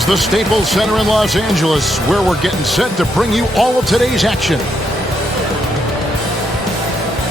is the Staples Center in Los Angeles, where we're getting set to bring you all of today's action.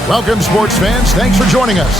Welcome, sports fans. Thanks for joining us.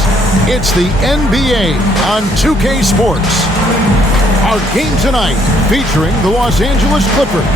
It's the NBA on 2K Sports. Our game tonight featuring the Los Angeles Clippers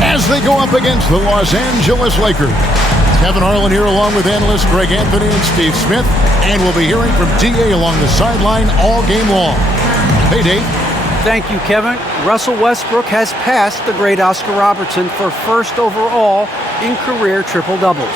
as they go up against the Los Angeles Lakers. Kevin Harlan here along with analysts Greg Anthony and Steve Smith, and we'll be hearing from DA along the sideline all game long. Hey, Dave. Thank you, Kevin. Russell Westbrook has passed the great Oscar Robertson for first overall in career triple-doubles.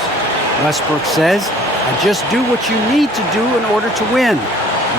Westbrook says, "I just do what you need to do in order to win.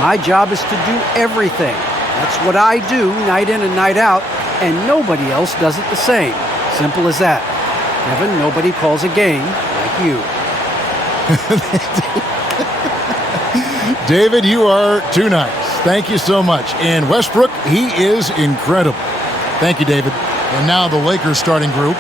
My job is to do everything. That's what I do night in and night out, and nobody else does it the same. Simple as that." Kevin, nobody calls a game like you. David, you are too nice. Thank you so much. And Westbrook, he is incredible. Thank you, David. And now the Lakers starting group.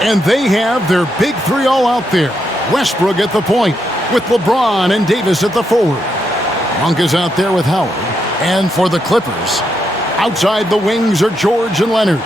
And they have their big three all out there. Westbrook at the point with LeBron and Davis at the forward. Monk is out there with Howard. And for the Clippers, outside the wings are George and Leonard.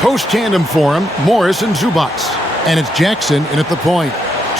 Post tandem for him, Morris and Zubac. And it's Jackson in at the point.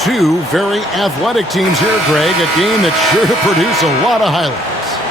Two very athletic teams here, Greg. A game that's sure to produce a lot of highlights.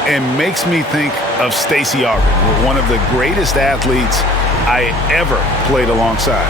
It makes me think of Stacey Augmon, one of the greatest athletes I ever played alongside.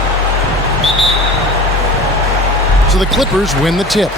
So the Clippers win the tip.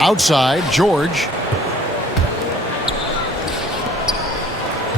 Outside, George.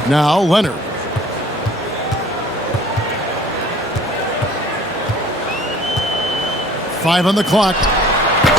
Now Leonard. Five on the clock.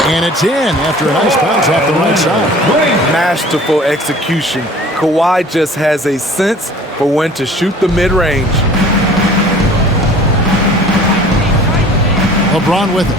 And it's in after a nice bounce off the right side. Masterful execution. Kawhi just has a sense for when to shoot the mid-range. LeBron with it.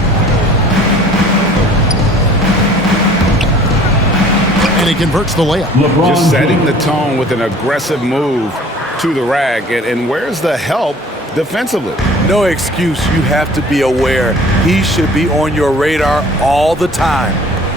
And he converts the layup. Just setting the tone with an aggressive move to the rack. And where's the help defensively? No excuse. You have to be aware. He should be on your radar all the time.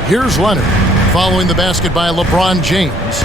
Here's Leonard following the basket by LeBron James.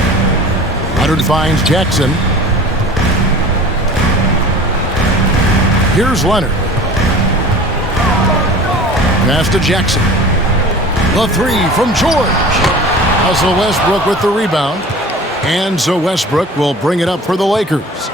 Leonard finds Jackson. Here's Leonard. Pass to Jackson. The three from George. Russell Westbrook with the rebound. And so Westbrook will bring it up for the Lakers.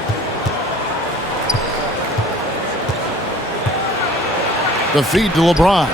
The feed to LeBron.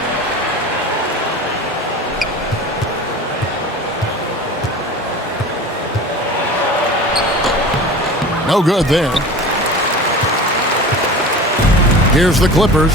No good there. Here's the Clippers.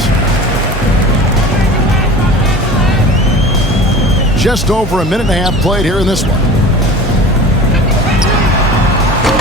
Just over a minute and a half played here in this one.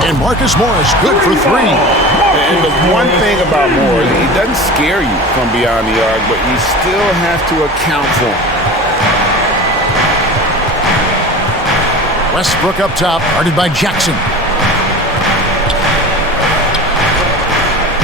And Marcus Morris good for three. And the one thing about Morris, he doesn't scare you from beyond the arc, but you still have to account for him. Westbrook up top, guarded by Jackson.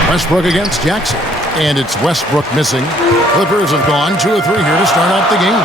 Westbrook against Jackson. And it's Westbrook missing. Clippers have gone 2 of 3 here to start out the game.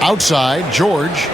Outside, George.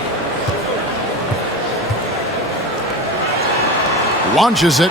Launches it.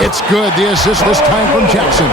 It's good. The assist this time from Jackson.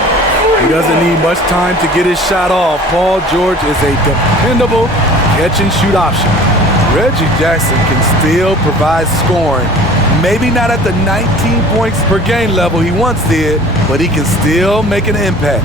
He doesn't need much time to get his shot off. Paul George is a dependable catch-and-shoot option. Reggie Jackson can still provide scoring. Maybe not at the 19 points per game level he once did, but he can still make an impact.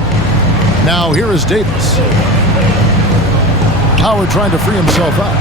Now here is Davis. Howard trying to free himself up.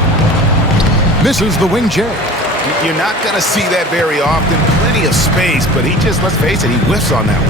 Misses the wing J. You're not going to see that very often. Plenty of space, but he just, let's face it, he whiffs on that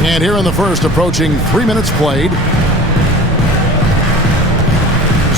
one. And here in the first, approaching 3 minutes played.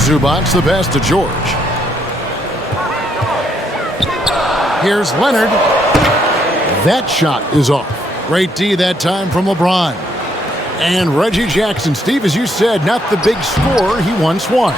Zubac the pass to George. Here's Leonard. That shot is off. Great D that time from LeBron. And Reggie Jackson, Steve, as you said, not the big scorer he once was.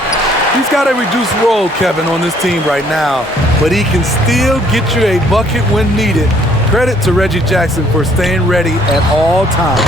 He's got a reduced role, Kevin, on this team right now, but he can still get you a bucket when needed. Credit to Reggie Jackson for staying ready at all times.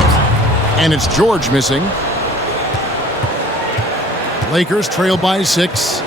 And it's George missing. Lakers trail by 6.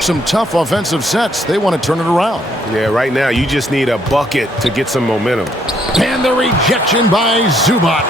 Some tough offensive sets. They want to turn it around. Yeah, right now you just need a bucket to get some momentum. And the rejection by Zubac.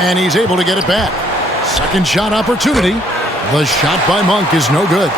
And he's able to get it back. Second shot opportunity. The shot by Monk is no good.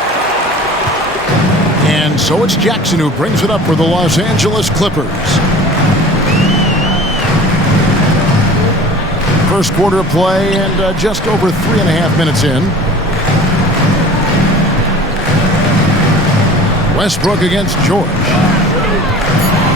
And so it's Jackson who brings it up for the Los Angeles Clippers. First quarter of play and just over 3.5 minutes in. Westbrook against George.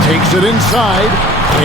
Takes it inside,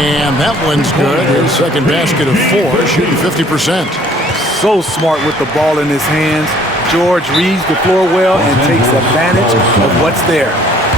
and that one's good. His second basket of 4, shooting 50%. So smart with the ball in his hands. George reads the floor well and takes advantage of what's there.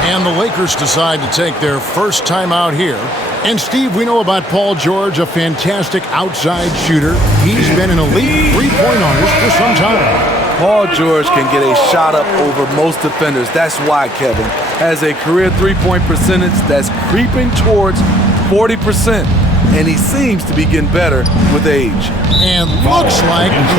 And the Lakers decide to take their first time out here. And Steve, we know about Paul George, a fantastic outside shooter. He's been an elite three-point artist for some time. Paul George can get a shot up over most defenders. That's why Kevin has a career three-point percentage that's creeping towards 40%. And he seems to be getting better with age. And looks like the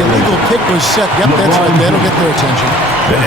illegal kick was set. Yep, that's right. That'll get their attention.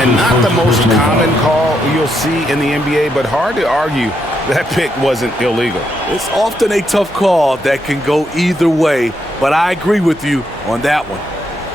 And not the most common call you'll see in the NBA, but hard to argue that pick wasn't illegal. It's often a tough call that can go either way, but I agree with you on that one.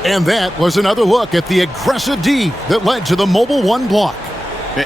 And that was another look at the aggressive D that led to the Mobile One block.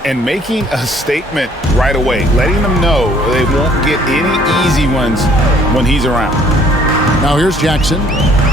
And making a statement right away, letting them know they won't get any easy ones when he's around. Now here's Jackson,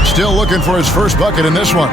still looking for his first bucket in this one.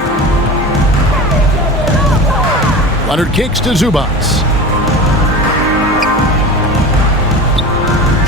Leonard kicks to Zubac.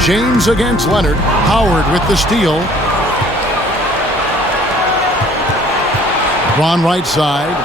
James against Leonard. Howard with the steal. LeBron right side.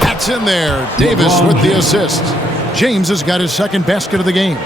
That's in there. Davis with the assist. James has got his second basket of the game.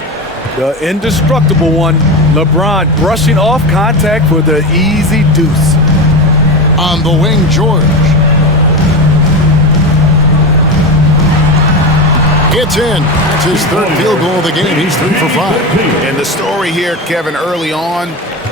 The indestructible one. LeBron brushing off contact for the easy deuce. On the wing, George. It's in. That's his third field goal of the game. He's 3 for 5. And the story here, Kevin, early on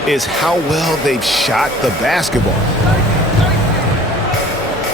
is how well they've shot the basketball.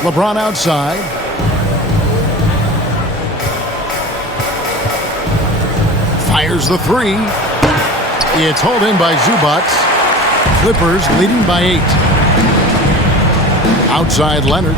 LeBron outside. Fires the 3. It's hauled in by Zubac. Clippers leading by 8. Outside Leonard.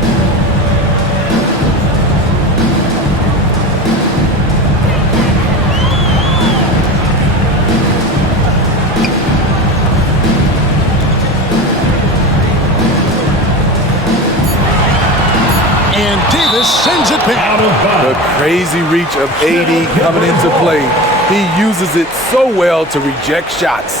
And Davis sends it back. The crazy reach of AD coming into play. He uses it so well to reject shots.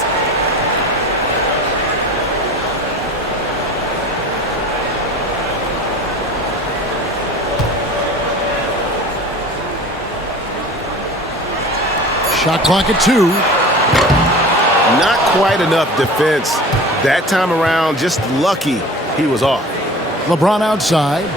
Shot clock at 2. Not quite enough defense. That time around, just lucky he was off. LeBron outside.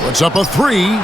Puts up a 3.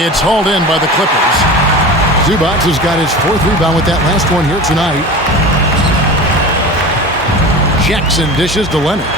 It's hauled in by the Clippers. Zubac has got his 4th rebound with that last one here tonight. Jackson dishes to Leonard.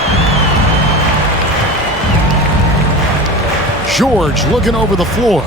George looking over the floor.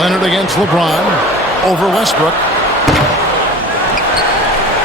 Leonard against LeBron. Over Westbrook.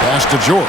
Pass to George.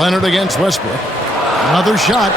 Leonard against Westbrook. Another shot.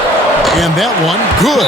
And that one, good.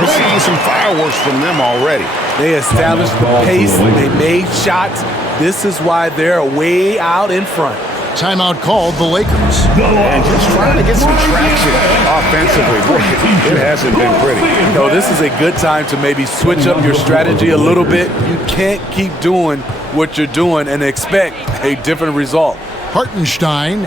We're seeing some fireworks from them already. They established the pace. They made shots. This is why they're way out in front. Timeout called the Lakers. And just trying to get some traction offensively. Boy, it hasn't been pretty. You know, this is a good time to maybe switch up your strategy a little bit. You can't keep doing what you're doing and expect a different result. Hartenstein,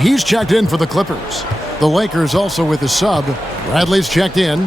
he's checked in for the Clippers. The Lakers also with a sub. Bradley's checked in.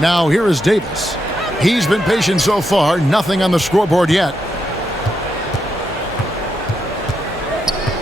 Now here is Davis. He's been patient so far. Nothing on the scoreboard yet.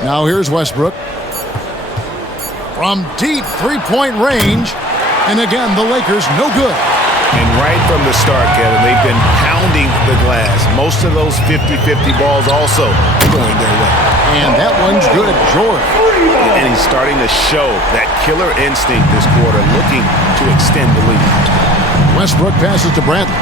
Now here's Westbrook. From deep three-point range. And again, the Lakers no good. And right from the start, Kevin, they've been pounding the glass. Most of those 50-50 balls also going their way. And that one's good, George. And he's starting to show that killer instinct this quarter, looking to extend the lead. Westbrook passes to Bradley.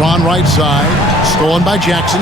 LeBron right side, stolen by Jackson.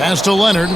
Pass to Leonard.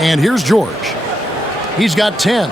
And here's George. He's got 10.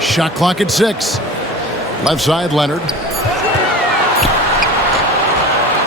Shot clock at 6. Left side, Leonard.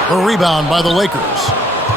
A rebound by the Lakers.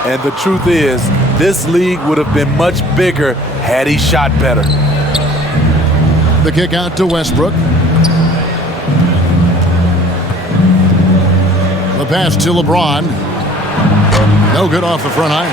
And the truth is, this league would have been much bigger had he shot better. The kick out to Westbrook. The pass to LeBron. No good off the front iron.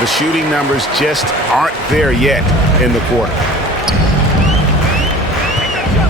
The shooting numbers just aren't there yet in the quarter.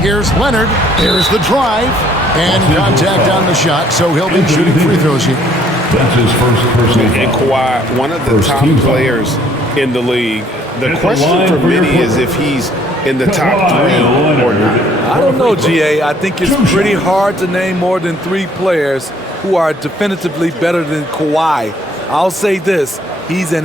Here's Leonard. There's the drive. And contact on the shot, so he'll be shooting free throws here. That's his first personal foul. And Kawhi, one of the First top team players in the league. The At the question line for for your many is quarter. if he's in the top Kawhi 3 or Leonard. not. I don't know, GA. I think it's pretty hard to name more than 3 players who are definitively better than Kawhi. I'll say this, he's an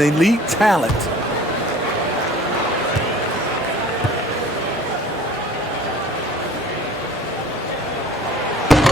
elite talent.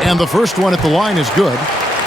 And the first one at the line is good.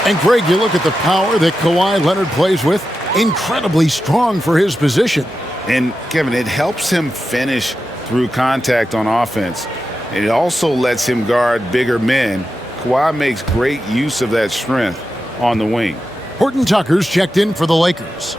And Greg, you look at the power that Kawhi Leonard plays with. Incredibly strong for his position. And, Kevin, it helps him finish through contact on offense. It also lets him guard bigger men. Kawhi makes great use of that strength on the wing. Horton Tucker's checked in for the Lakers.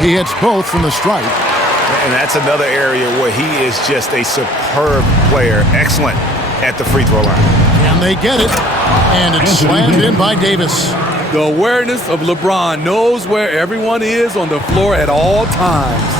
He hits both from the stripe. And that's another area where he is just a superb player. Excellent at the free throw line. And they get it. And it's slammed in by Davis. The awareness of LeBron knows where everyone is on the floor at all times.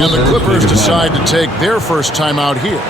And the Clippers decide to take their first time out here.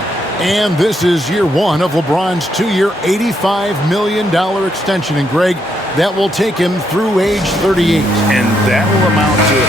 And this is year 1 of LeBron's 2-year, $85 million extension. And Greg, that will take him through age 38. And that will amount to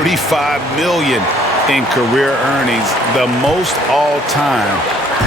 $435 million in career earnings, the most all time.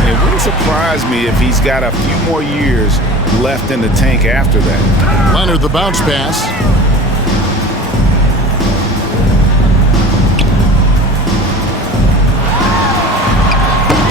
It wouldn't surprise me if he's got a few more years left in the tank after that. Leonard, the bounce pass.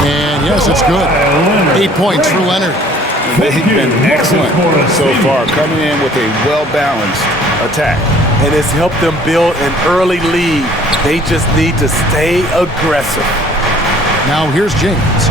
And yes, it's good. 8 points for Leonard. They've been excellent so far, coming in with a well-balanced attack. And it's helped them build an early lead. They just need to stay aggressive. Now here's James.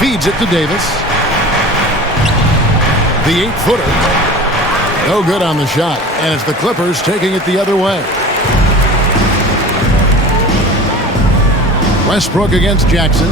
Feeds it to Davis. The 8-footer. No good on the shot. And it's the Clippers taking it the other way. Westbrook against Jackson.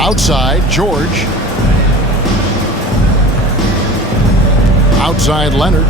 Outside, George. Outside, Leonard.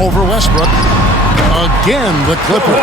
Over Westbrook. Again, the Clippers.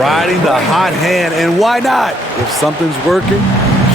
Riding the hot hand, and why not? If something's working,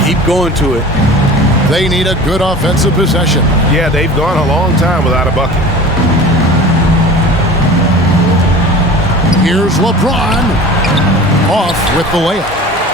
keep going to it. They need a good offensive possession. Yeah, they've gone a long time without a bucket. Here's LeBron. Off with the layup.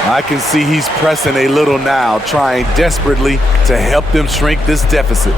I can see he's pressing a little now, trying desperately to help them shrink this deficit.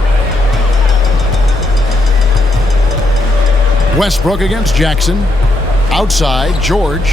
Westbrook against Jackson. Outside, George.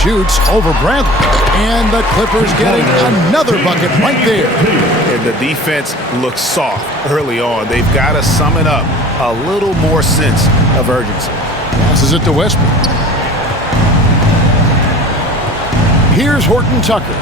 Shoots over Bradley. And the Clippers getting another bucket right there. And the defense looks soft early on. They've got to sum it up. A little more sense of urgency. Passes it to Westbrook. Here's Horton Tucker.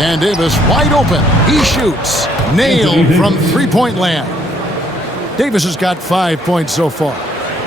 And Davis wide open. He shoots. Nailed from three-point land. Davis has got 5 points so far.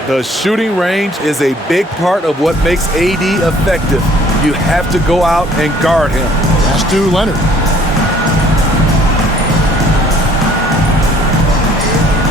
The shooting range is a big part of what makes AD effective. You have to go out and guard him. Pass to Leonard.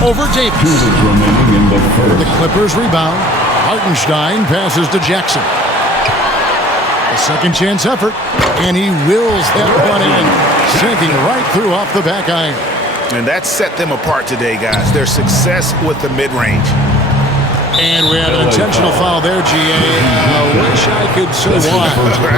Over Davis. 2 minutes remaining in the The first. Clippers rebound. Hartenstein passes to Jackson. second chance effort, and he wills that one in, sinking right through off the back iron. And that set them apart today, guys. Their success with the mid-range. And we had an intentional foul there, GA. I wish I could say why.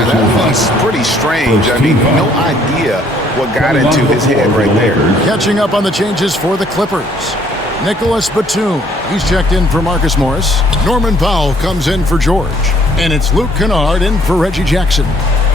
That was pretty strange. I mean, no idea what got into his head right there. Catching up on the changes for the Clippers. Nicholas Batum, he's checked in for Marcus Morris. Norman Powell comes in for George. And it's Luke Kennard in for Reggie Jackson.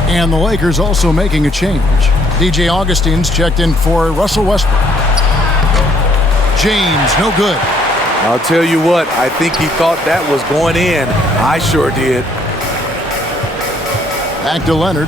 And the Lakers also making a change. DJ Augustine's checked in for Russell Westbrook. James, no good. I'll tell you what, I think he thought that was going in. I sure did. Back to Leonard.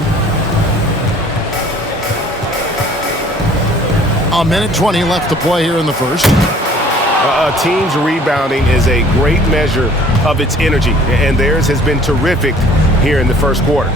A minute 20 left to play here in the first. A team's rebounding is a great measure of its energy, and theirs has been terrific here in the first quarter.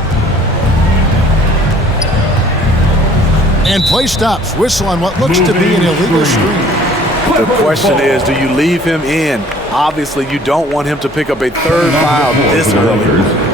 And play stops. Whistle on what looks to be an illegal screen. The question is, do you leave him in? Obviously, you don't want him to pick up a third foul this early.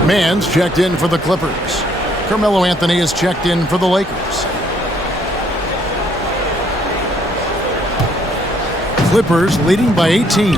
Mann's checked in for the Clippers. Carmelo Anthony is checked in for the Lakers. Clippers leading by 18.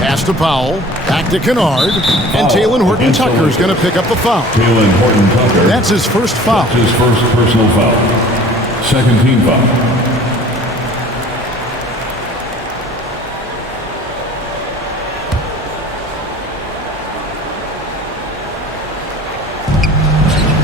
Pass to Powell, back to Kennard, and Talen Horton-Tucker is going to pick up the foul. Talen Horton-Tucker. That's his first foul. That's his first personal foul. Second team foul.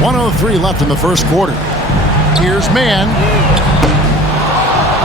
.103 left in the first quarter. Here's Mann.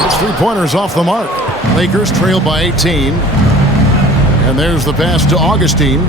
His three-pointers off the mark. Lakers trail by 18. And there's the pass to Augustine.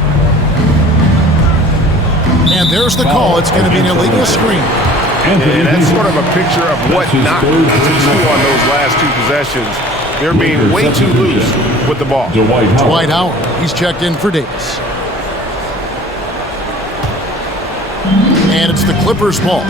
And there's the call. It's going to be an illegal screen. And that's sort of a picture of what not to do on those last two possessions. They're being way too loose with the ball. Dwight Howard. He's checked in for Davis. And it's the Clippers' ball.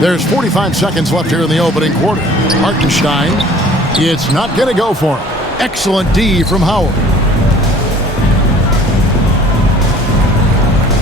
There's 45 seconds left here in the opening quarter. Hartenstein, it's not going to go for him. Excellent D from Howard.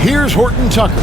Here's Horton-Tucker.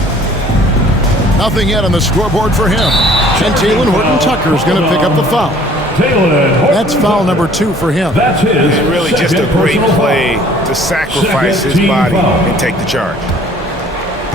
Nothing yet on the scoreboard for him. And Talen Horton-Tucker is going to pick up the foul. That's foul number 2 for him. That's his. And really just a great play to sacrifice his body and take the charge.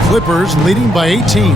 Clippers leading by 18.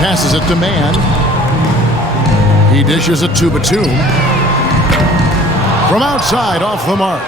Passes it to Mann. He dishes it to Batum. From outside, off the mark.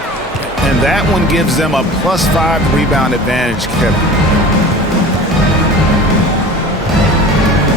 And that one gives them a +5 rebound advantage, Kevin.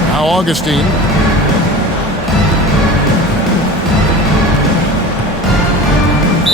Now Augustine.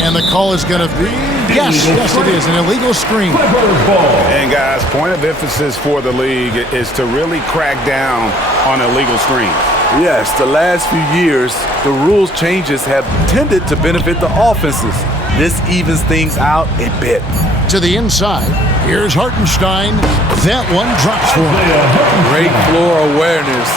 And the call is going to be, yes, it is, an illegal screen. And guys, point of emphasis for the league is to really crack down on illegal screens. Yes, the last few years, the rules changes have tended to benefit the offenses. This evens things out a bit. To the inside, here's Hartenstein. That one drops for him. Great floor awareness.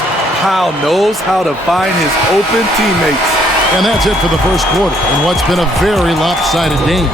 Powell knows how to find his open teammates. And that's it for the first quarter in what's been a very lopsided game.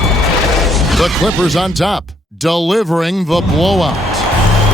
The Clippers on top, delivering the blowout.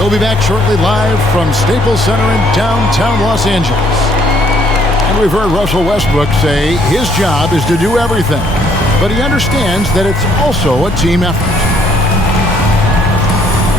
We'll be back shortly live from Staples Center in downtown Los Angeles. And we've heard Russell Westbrook say his job is to do everything, but he understands that it's also a team effort.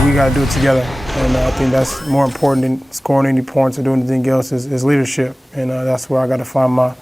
We got to do it together, and I think that's more important than scoring any points or doing anything else is leadership, and that's where I got to find my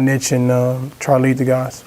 niche and try to lead the guys.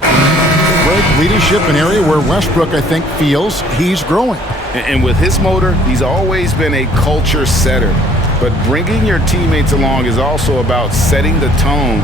Great leadership, an area where Westbrook, I think, feels he's growing. And with his motor, he's always been a culture setter. But bringing your teammates along is also about setting the tone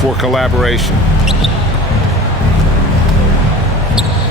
for collaboration.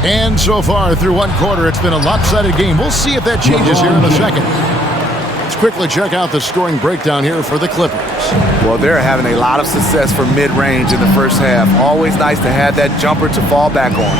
And so far, through one quarter, it's been a lopsided game. We'll see if that changes here in a second. Let's quickly check out the scoring breakdown here for the Clippers. Well, they're having a lot of success from mid-range in the first half. Always nice to have that jumper to fall back on.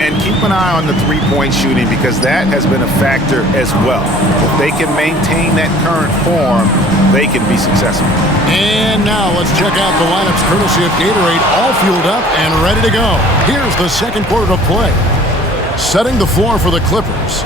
And keep an eye on the three-point shooting because that has been a factor as well. If they can maintain that current form, they can be successful. And now let's check out the lineups courtesy of Gatorade, all fueled up and ready to go. Here's the second quarter of play. setting the floor for the Clippers.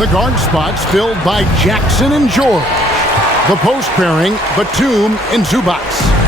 The guard spots filled by Jackson and George. The post pairing, Batum and Zubac.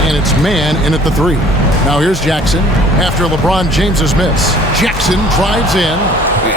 And it's man in at the 3. Now here's Jackson after LeBron James's miss. Jackson drives in.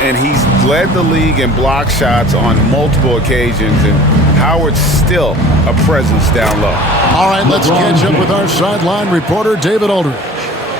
And he's led the league in block shots on multiple occasions, and Howard's still a presence down low. All right, let's catch up with our sideline reporter, David Aldridge.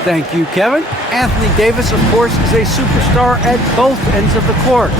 Thank you, Kevin. Anthony Davis, of course, is a superstar at both ends of the court.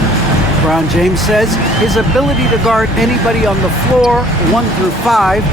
LeBron James says his ability to guard anybody on the floor, 1 through 5,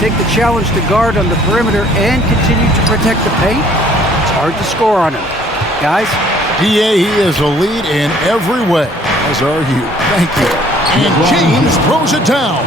take the challenge to guard on the perimeter and continue to protect the paint, it's hard to score on him. Guys? DA, he is a lead in every way, as are you. Thank you. And James throws it down.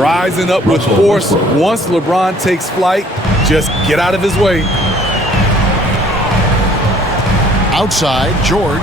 Rising up with force. Once LeBron takes flight, just get out of his way. Outside, George.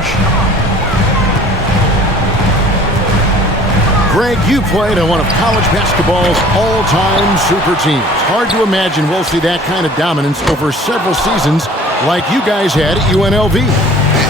Greg, you played on one of college basketball's all-time super teams. Hard to imagine we'll see that kind of dominance over several seasons like you guys had at UNLV.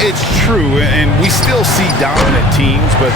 It's true, and we still see dominant teams, but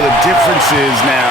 the difference is now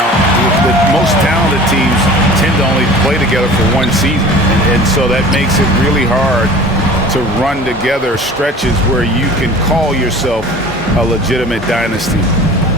the most talented teams tend to only play together for one season, and so that makes it really hard to run together stretches where you can call yourself a legitimate dynasty.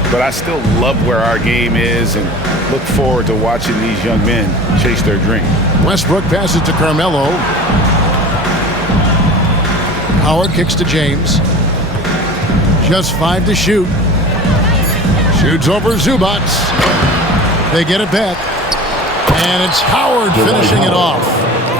But I still love where our game is and look forward to watching these young men chase their dream. Westbrook passes to Carmelo. Howard kicks to James. Just 5 to shoot. Shoots over Zubac. They get it back. And it's Howard finishing it off.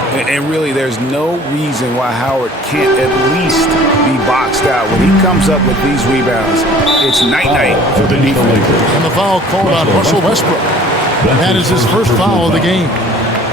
And really, there's no reason why Howard can't at least be boxed out. When he comes up with these rebounds, it's night-night for the defense. And the foul called on Russell Westbrook. That is his first foul of the game.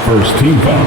First team foul.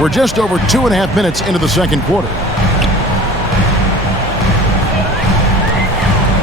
We're just over 2.5 minutes into the second quarter.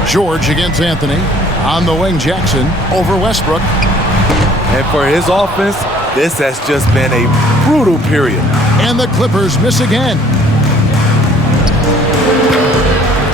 George against Anthony. On the wing, Jackson over Westbrook. And for his offense, this has just been a brutal period. And the Clippers miss again.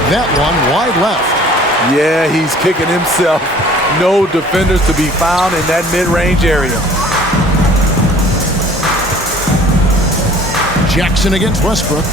That one wide left. Yeah, he's kicking himself. No defenders to be found in that mid-range area. Jackson against Westbrook.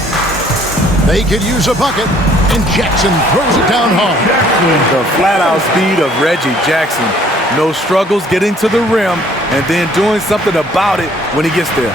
They could use a bucket, and Jackson throws it down hard. The flat-out speed of Reggie Jackson. No struggles getting to the rim and then doing something about it when he gets there.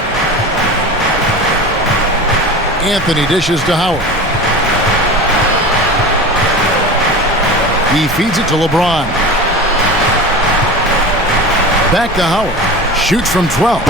Anthony dishes to Howard. He feeds it to LeBron. Back to Howard. Shoots from 12.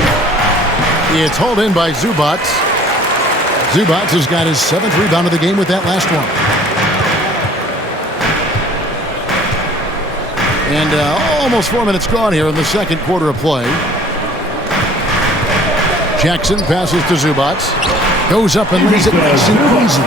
It's hauled in by Zubac. Zubac has got his 7th rebound of the game with that last one. And almost 4 minutes gone here in the second quarter of play. Jackson passes to Zubac. Goes up and lays it nice and easy.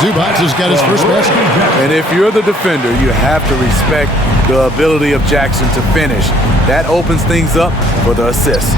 Zubac has got his first basket. And if you're the defender, you have to respect the ability of Jackson to finish. That opens things up for the assist.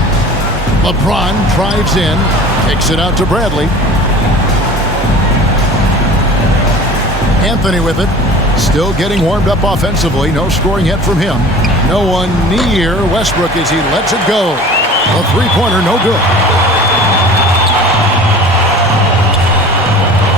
LeBron drives in, kicks it out to Bradley. Anthony with it, still getting warmed up offensively. No scoring yet from him. No one near Westbrook as he lets it go. A three-pointer, no good.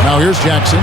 Now here's Jackson.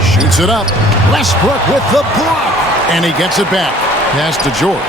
Shoots it up. Westbrook with the block. And he gets it back. Pass to George.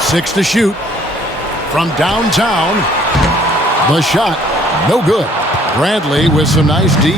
6 to shoot from downtown. The shot, no good. Bradley with some nice D.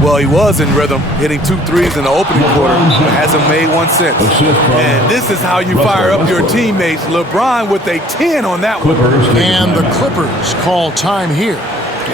Well, he was in rhythm, hitting 2 threes in the opening quarter, but hasn't made one since. And this is how you fire up your teammates. LeBron with a 10 on that one. And the Clippers call time here.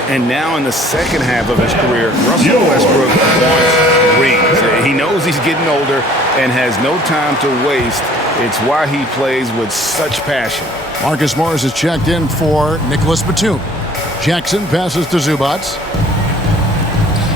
And now in the second half of his career, Russell Westbrook wants rings. He knows he's getting older and has no time to waste. It's why he plays with such passion. Marcus Morris is checked in for Nicholas Batum. Jackson passes to Zubac.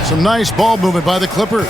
Some nice ball movement by the Clippers.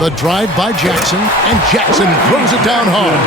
The drive by Jackson, and Jackson throws it down hard.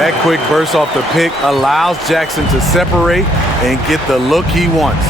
That quick burst off the pick allows Jackson to separate and get the look he wants.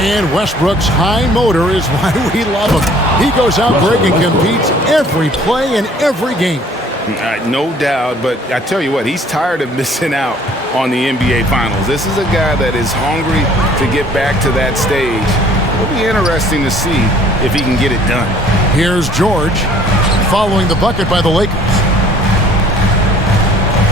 And Westbrook's high motor is why we love him. He goes out big and competes every play in every game. No doubt, but I tell you what, he's tired of missing out on the NBA Finals. This is a guy that is hungry to get back to that stage. It'll be interesting to see if he can get it done. Here's George following the bucket by the Lakers.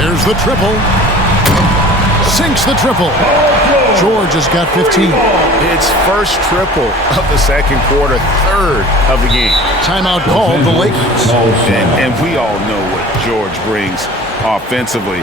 There's the triple. Sinks the triple. George has got 15. It's first triple of the second quarter, third of the game. Timeout called the Lakers. And we all know what George brings offensively,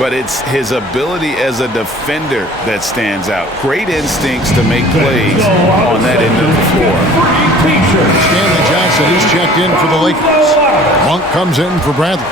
but it's his ability as a defender that stands out. Great instincts to make plays on that end of the floor. Stanley Johnson is checked in for the Lakers. Monk comes in for Bradley.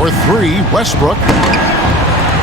For three, Westbrook.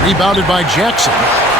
Rebounded by Jackson.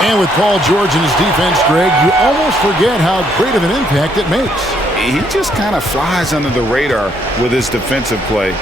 And with Paul George in his defense, Greg, you almost forget how great of an impact it makes. He just kind of flies under the radar with his defensive play.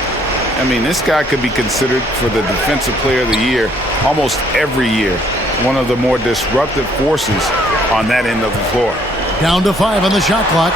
I mean, this guy could be considered for the Defensive Player of the Year almost every year. One of the more disruptive forces on that end of the floor. Down to 5 on the shot clock.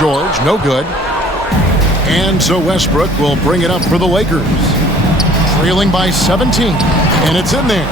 George, no good. And so Westbrook will bring it up for the Lakers. Trailing by 17, and it's in there.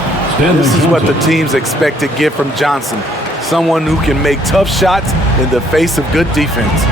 This is what the teams expect to get from Johnson. Someone who can make tough shots in the face of good defense.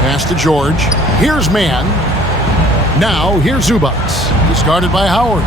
Pass to George. Here's Mann. Now here's Zubac. He's guarded by Howard.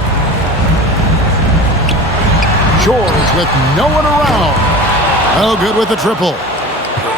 George with no one around. Oh, good with the triple.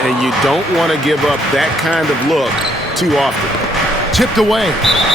And you don't want to give up that kind of look too often. Tipped away.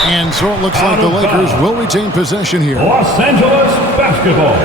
And so it looks like the Lakers will retain possession here. Los Angeles basketball.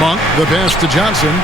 Monk, the pass to Johnson.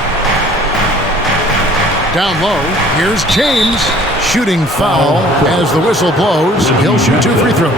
Down low, here's James. Shooting foul as the whistle blows. He'll shoot 2 free throws.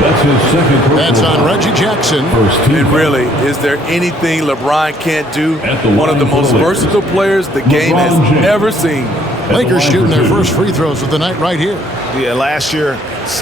That's his second. That's on Reggie Jackson. And really, is there anything LeBron can't do? One of the most versatile players the game has ever seen. Lakers shooting their first free throws of the night right here. Yeah, last year,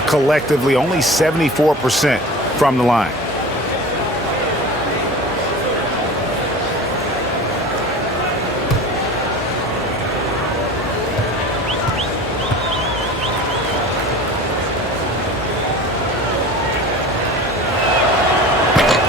collectively, only 74% from the line.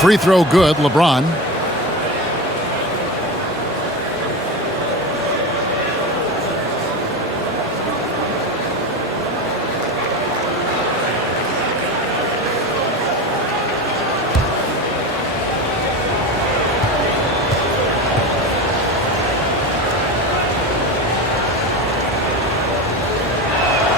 Free throw good, LeBron.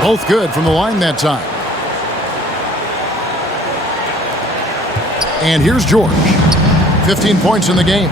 Both good from the line that time. And here's George. 15 points in the game.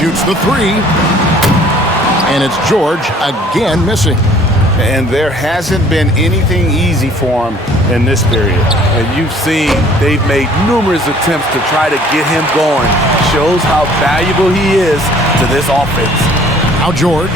Shoots the 3. And it's George again missing. And there hasn't been anything easy for him in this period. And you've seen they've made numerous attempts to try to get him going. Shows how valuable he is to this offense. Now George,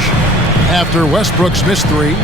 after Westbrook's missed 3.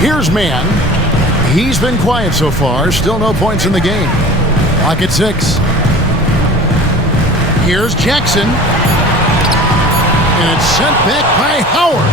Here's Mann. He's been quiet so far. Still no points in the game. Clock at 6. Here's Jackson. And it's sent back by Howard.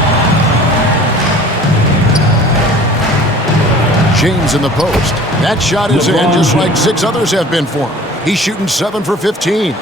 James in the post. That shot is in just like 6 others have been for him. He's shooting 7 for 15.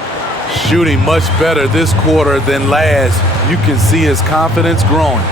Shooting much better this quarter than last. You can see his confidence growing.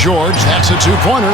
George, that's a 2-pointer.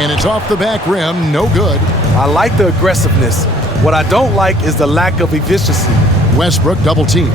And it's off the back rim, no good. I like the aggressiveness. What I don't like is the lack of efficiency. Westbrook double team.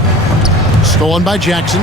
Stolen by Jackson.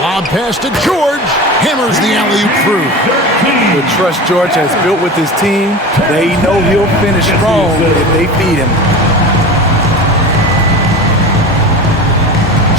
Lob pass to George. Hammers the alley-oop through. The trust George has built with his team, they know he'll finish strong if they feed him.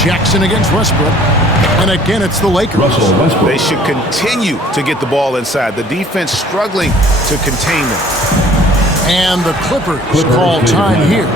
Jackson against Westbrook. And again, it's the Lakers. They should continue to get the ball inside. The defense struggling to contain them. And the Clippers call time here.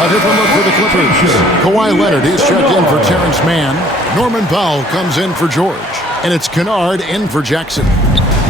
A different look for the Clippers. Kawhi Leonard is checked in for Terrence Mann. Norman Powell comes in for George. And it's Kennard in for Jackson.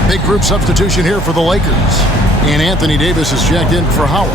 Big group substitution here for the Lakers. And Anthony Davis is checked in for Howard.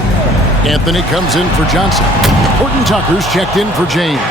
Anthony comes in for Johnson. Horton Tucker's checked in for James.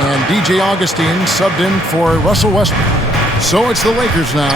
And DJ Augustine subbed in for Russell Westbrook. So it's the Lakers now.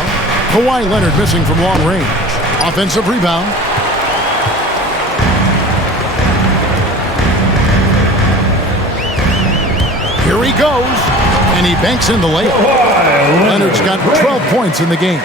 Kawhi Leonard missing from long range. Offensive rebound. Here he goes. And he banks in the layup. Leonard's got 12 points in the game.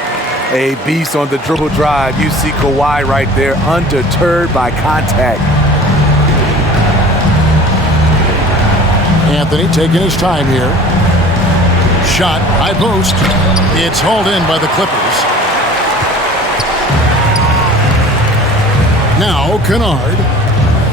A beast on the dribble drive. You see Kawhi right there, undeterred by contact. Anthony taking his time here. Shot, high post. It's hauled in by the Clippers. Now Kennard.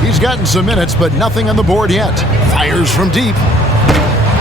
He's gotten some minutes, but nothing on the board yet. Fires from deep.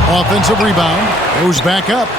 Offensive rebound. Goes back up.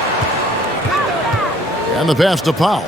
And the pass to Powell.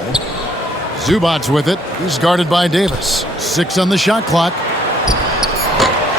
Zubac's with it. He's guarded by Davis. 6 on the shot clock.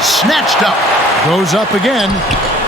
Snatched up. Goes up again.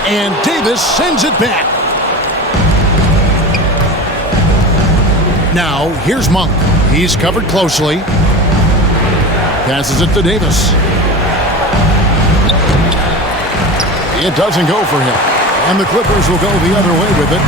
And Davis sends it back. Now, here's Monk. He's covered closely. Passes it to Davis. It doesn't go for him. And the Clippers will go the other way with it.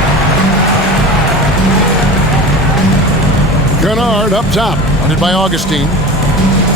Kennard up top. Running by Augustine.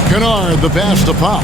Kennard, the pass to Powell.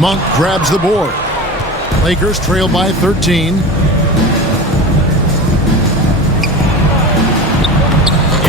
Monk grabs the board. Lakers trail by 13.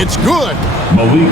It's good.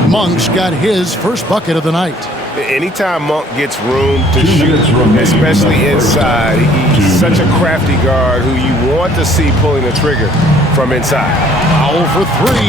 Monk's got his first bucket of the night. Anytime Monk gets room to shoot, especially inside, he's such a crafty guard who you want to see pulling the trigger from inside. Powell for 3.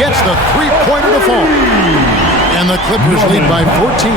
Gets the three-pointer to fall. And the Clippers lead by 14.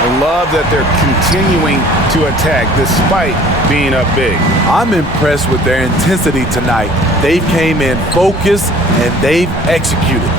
I love that they're continuing to attack despite being up big. I'm impressed with their intensity tonight. They came in focused and they've executed.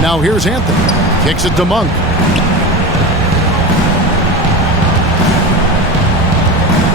Now here's Anthony. Kicks it to Monk.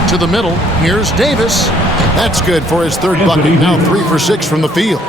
To the middle. Here's Davis. That's good for his third bucket. Now 3 for 6 from the field.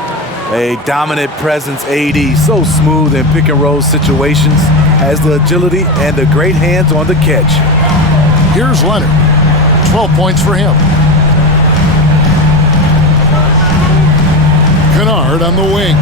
A dominant presence, AD. So smooth in pick-and-roll situations. Has the agility and the great hands on the catch. Here's Leonard. 12 points for him. Kennard on the wing.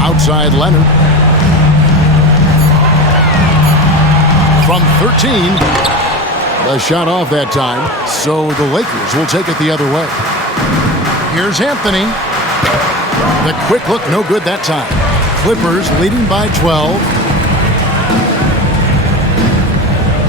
Outside Leonard. From 13. The shot off that time. So the Lakers will take it the other way. Here's Anthony. The quick look, no good that time. Clippers leading by 12.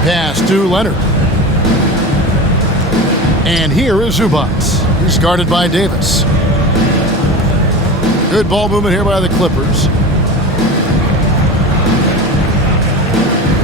Pass to Leonard. And here is Zubac. He's guarded by Davis. Good ball movement here by the Clippers.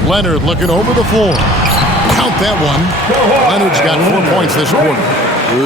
Leonard looking over the floor. Count that one. Leonard's got 4 points this quarter.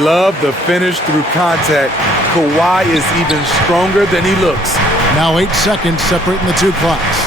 Love the finish through contact. Kawhi is even stronger than he looks. Now 8 seconds separating the two clocks.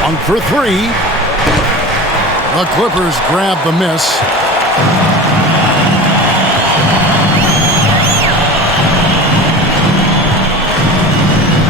Monk for 3. The Clippers grab the miss.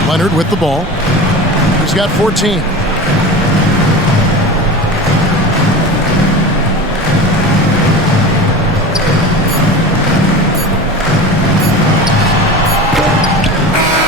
Leonard with the ball. He's got 14.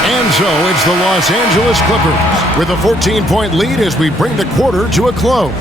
And so it's the Los Angeles Clippers with a 14-point lead as we bring the quarter to a close.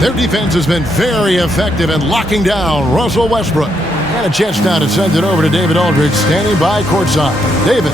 Their defense has been very effective in locking down Russell Westbrook. And a chance now to send it over to David Aldridge, standing by courtside. David.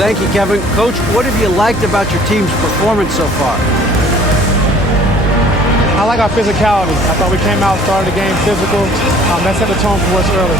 Thank you, Kevin. Coach, what have you liked about your team's performance so far? I like our physicality. I thought we came out, started the game physical. That set the tone for us early.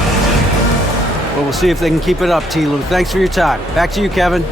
Well, we'll see if they can keep it up, T-Lou. Thanks for your time. Back to you, Kevin.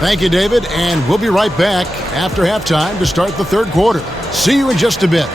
Thank you, David, and we'll be right back after halftime to start the third quarter. See you in just a bit.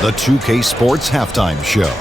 The 2K Sports Halftime Show.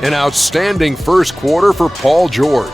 An outstanding first quarter for Paul George.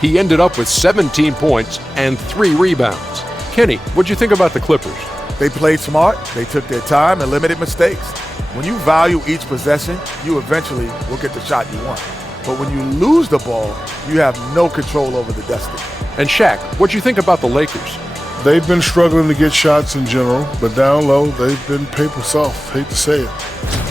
He ended up with 17 points and 3 rebounds. Kenny, what'd you think about the Clippers? They played smart, they took their time and limited mistakes. When you value each possession, you eventually will get the shot you want. But when you lose the ball, you have no control over the destiny. And Shaq, what'd you think about the Lakers? They've been struggling to get shots in general, but down low, they've been paper soft, hate to say it.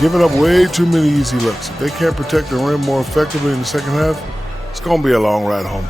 Giving up way too many easy looks. If they can't protect the rim more effectively in the second half, it's going to be a long ride home.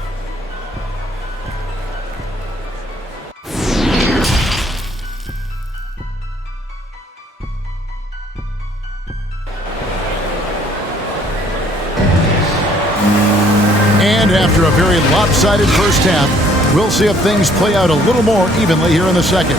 And after a very lopsided first half, we'll see if things play out a little more evenly here in the second.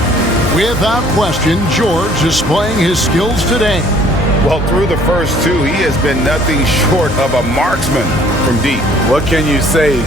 Without question, George displaying his skills today. Well, through the first two, he has been nothing short of a marksman from deep. What can you say?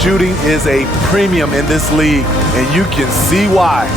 Shooting is a premium in this league, and you can see why.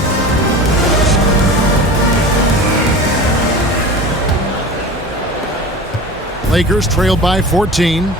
Lakers trail by 14.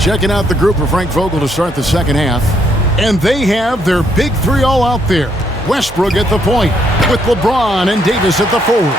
Checking out the group of Frank Vogel to start the second half. And they have their big three all out there. Westbrook at the point with LeBron and Davis at the forward.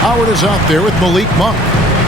Howard is out there with Malik Monk.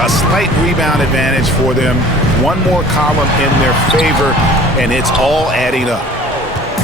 A slight rebound advantage for them. One more column in their favor, and it's all adding up.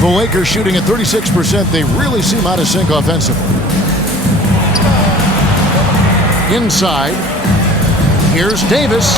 The Lakers shooting at 36%. They really seem out of sync offensively. Inside. Here's Davis.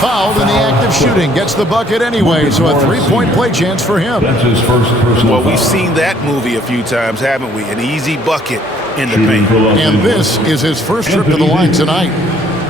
Fouled in the act of shooting. Gets the bucket anyway, so a three-point play chance for him. That's his first personal Well, we've foul. seen that movie a few times, haven't we? An easy bucket in the paint. For Los And Angeles. this is his first trip to the line tonight.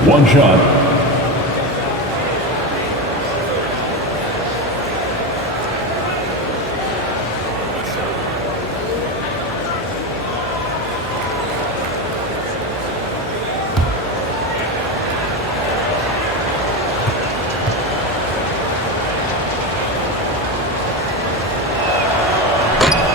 One shot.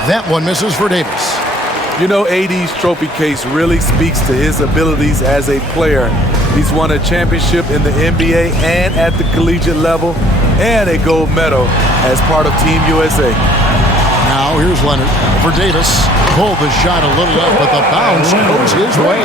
That one misses for Davis. You know, AD's trophy case really speaks to his abilities as a player. He's won a championship in the NBA and at the collegiate level, and a gold medal as part of Team USA. Now here's Leonard for Davis. Pulled the shot a little up, but the bounce goes his way.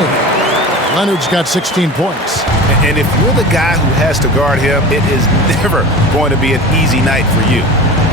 Leonard's got 16 points. And if you're the guy who has to guard him, it is never going to be an easy night for you.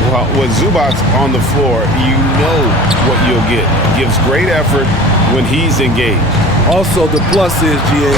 Well, with Zubac's on the floor, you know what you'll get. Gives great effort when he's engaged. Also, the plus is, GA,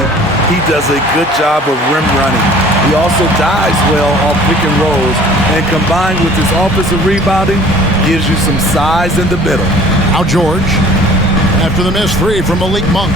he does a good job of rim running. He also dives well off pick and rolls, and combined with his offensive rebounding, gives you some size in the middle. Now George, after the missed three from Malik Monk.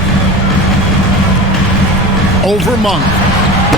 Over Monk.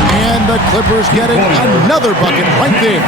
And the Clippers getting another bucket right there.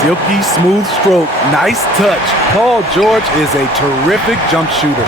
Silky smooth stroke, nice touch. Paul George is a terrific jump shooter.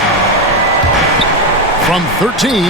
From 13,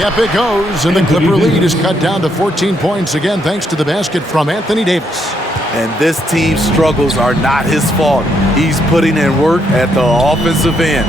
yep, it goes, and the Clipper lead is cut down to 14 points again thanks to the basket from Anthony Davis. And this team's struggles are not his fault. He's putting in work at the offensive end.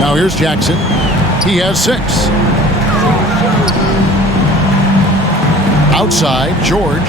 Now here's Jackson. He has 6. Outside, George.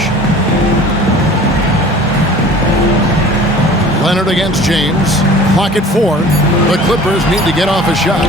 Leonard against James. Clock at 4. The Clippers need to get off a shot.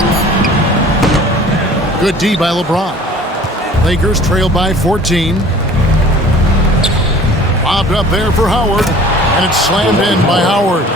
Good D by LeBron. Lakers trail by 14. Lobbed up there for Howard. And it's slammed in by Howard.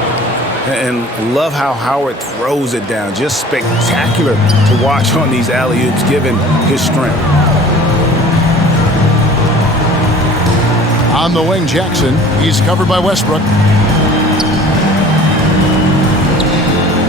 And love how Howard throws it down. Just spectacular to watch on these alley-oops, given his strength. On the wing, Jackson. He's covered by Westbrook.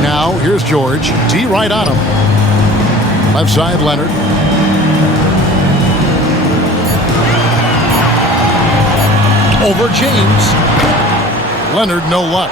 Now, here's George. D right on him. Left side, Leonard. Over James. Leonard, no luck.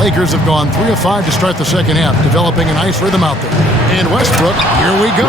Lakers have gone 3 of 5 to start the second half, developing a nice rhythm out there. And Westbrook, here we go.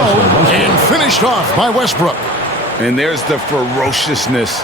And finished off by Westbrook. And there's the ferociousness.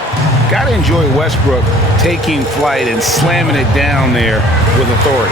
Got to enjoy Westbrook taking flight and slamming it down there with authority.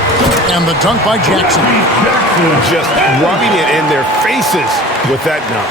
And the dunk by Jackson. Just rubbing it in their faces with that dunk.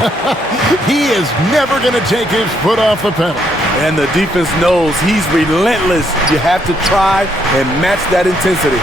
He is never going to take his foot off the pedal. And the defense knows he's relentless. You have to try and match that intensity.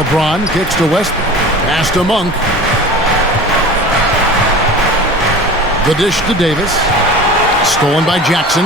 LeBron kicks to Westbrook. Pass to Monk. The dish to Davis. Stolen by Jackson.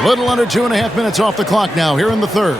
A little under 2.5 minutes off the clock now here in the third.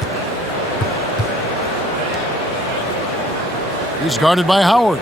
He's guarded by Howard.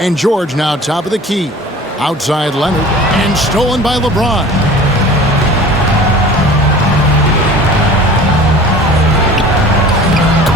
And George now top of the key. Outside Leonard. And stolen by LeBron.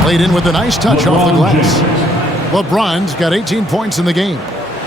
Played in with a nice touch off the glass. LeBron's got 18 points in the game.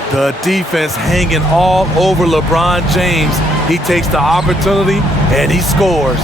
The defense hanging all over LeBron James. He takes the opportunity and he scores.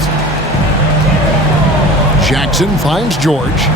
Jackson finds George.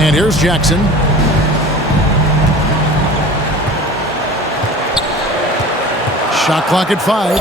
And here's Jackson. Shot clock at 5.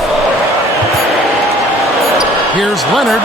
Here's Leonard.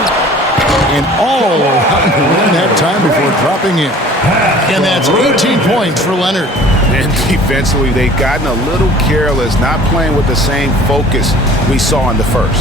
And all around the rim that time before dropping in. And that's 18 points for Leonard. And defensively, they've gotten a little careless, not playing with the same focus we saw in the first.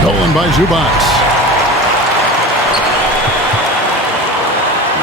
Stolen by Zubac.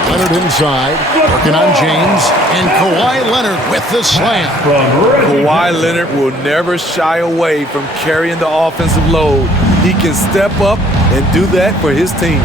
Leonard inside, working on James, and Kawhi Leonard with the slam. Kawhi Leonard will never shy away from carrying the offensive load. He can step up and do that for his team.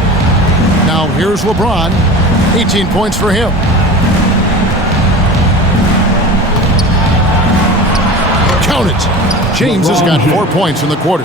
Now here's LeBron, 18 points for him. Count it. James has got 4 points in the quarter.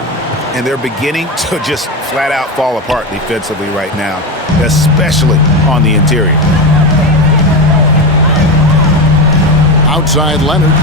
And they're beginning to just flat out fall apart defensively right now, especially on the interior. Outside Leonard.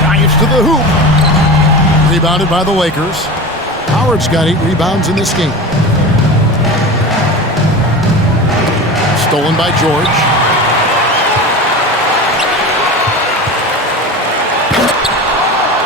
Drives to the hoop. Rebounded by the Lakers. Howard's got 8 rebounds in this game. Stolen by George.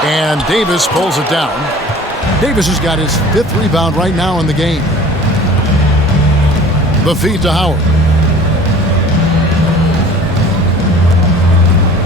And Davis pulls it down. Davis has got his 5th rebound right now in the game. The feed to Howard.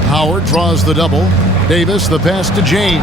Howard draws the double. Davis the pass to James.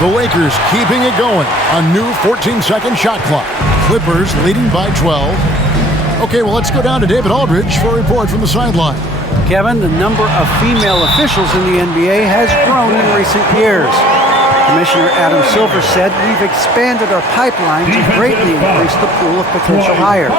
The Lakers keeping it going. A new 14-second shot clock. Clippers leading by 12. Okay, well, let's go down to David Aldridge for a report from the sideline. Kevin, the number of female officials in the NBA has grown in recent years. Commissioner Adam Silver said, "We've expanded our pipeline to greatly increase the pool of potential hires,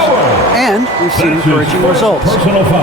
and we've seen encouraging results.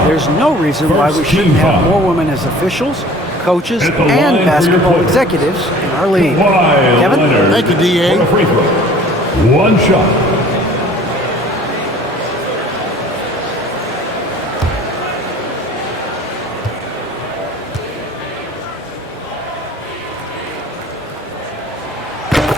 There's no reason why we shouldn't have more women as officials, coaches, and basketball executives in our league." Kevin? Thank you, DA. One shot.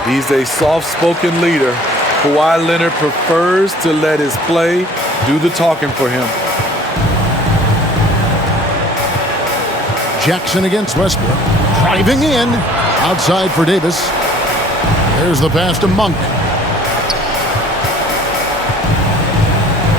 He's a soft-spoken leader. Kawhi Leonard prefers to let his play do the talking for him. Jackson against Westbrook. Driving in. Outside for Davis. There's the pass to Monk.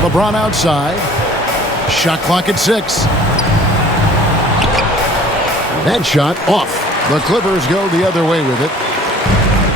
LeBron outside. Shot clock at 6. That shot off. The Clippers go the other way with it.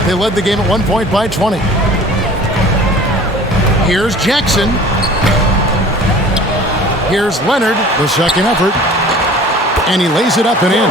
They led the game at 1 point by 20. Here's Jackson. Here's Leonard, the second effort. And he lays it up and in.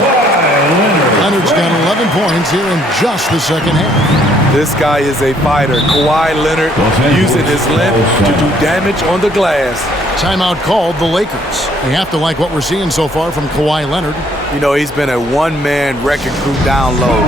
Leonard's got 11 points here in just the second half. This guy is a fighter. Kawhi Leonard using his length to do damage on the glass. Timeout called the Lakers. We have to like what we're seeing so far from Kawhi Leonard. You know, he's been a one-man wrecking crew down low.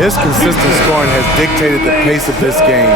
His consistent scoring has dictated the pace of this game.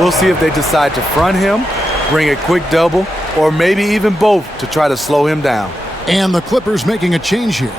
We'll see if they decide to front him, bring a quick double, or maybe even both to try to slow him down. And the Clippers making a change here.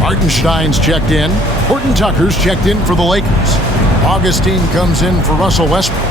Hartenstein's checked in. Horton Tucker's checked in for the Lakers. Augustine comes in for Russell Westbrook.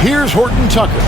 Here's Horton Tucker.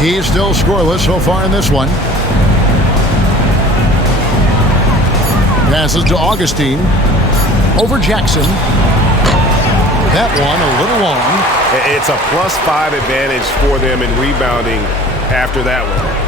He's still scoreless so far in this one. Passes to Augustine. Over Jackson. That one a little long. It's a +5 advantage for them in rebounding after that one.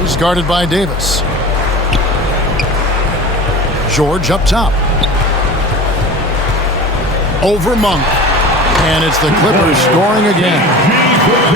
He's guarded by Davis. George up top. Over Monk. And it's the Clippers scoring again.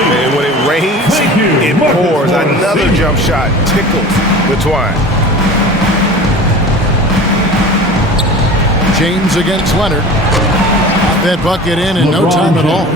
And when it rains, it pours. Another jump shot tickles the twine. James against Leonard. Got that bucket in no time at all.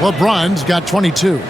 LeBron's got 22.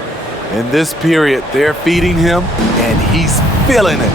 In this period, they're feeding him, and he's feeling it.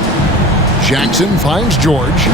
Jackson finds George.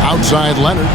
Outside Leonard.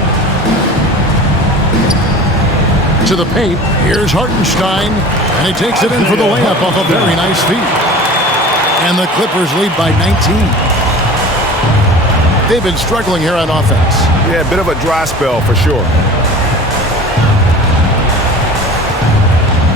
To the paint. Here's Hartenstein. And he takes it in for the layup off a very nice feed. And the Clippers lead by 19. They've been struggling here on offense. Yeah, a bit of a dry spell for sure.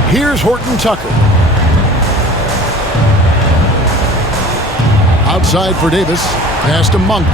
Here's Horton Tucker. Outside for Davis. Pass to Monk.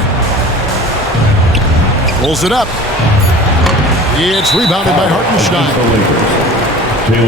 Pulls it up. It's rebounded by Hartenstein.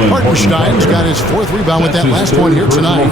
Hartenstein's got his fourth rebound with that last one here tonight.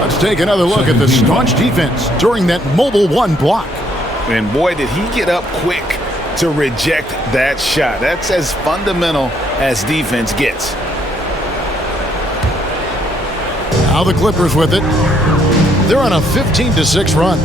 Let's take another look at the staunch defense during that mobile one block. And boy, did he get up quick to reject that shot. That's as fundamental as defense gets. Now the Clippers with it. They're on a 15-6 run.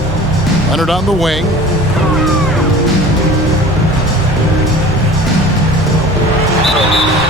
Leonard on the wing.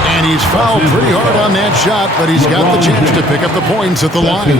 And he's fouled pretty hard on that shot, but he's got the chance to pick up the points at the line.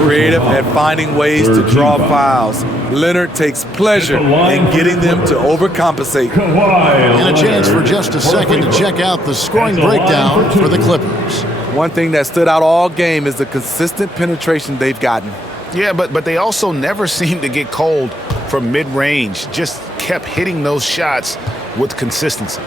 Creative at finding ways to draw fouls. Leonard takes pleasure in getting them to overcompensate. And a chance for just a second to check out the scoring breakdown for the Clippers. One thing that stood out all game is the consistent penetration they've gotten. Yeah, but they also never seemed to get cold from mid-range. Just kept hitting those shots with consistency.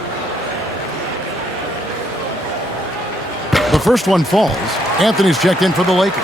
The first one falls. Anthony's checked in for the Lakers.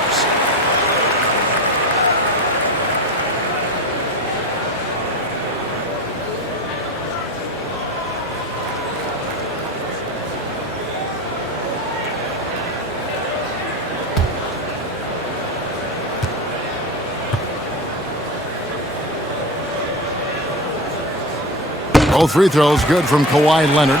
Both free throws good from Kawhi Leonard.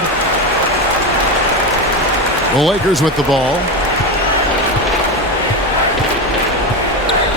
The Lakers with the ball.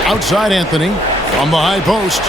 Outside Anthony from the high post.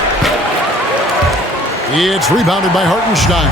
It's rebounded by Hartenstein.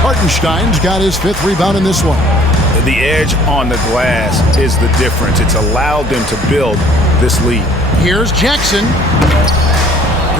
Hartenstein's got his fifth rebound in this one. The edge on the glass is the difference. It's allowed them to build this lead. Here's Jackson.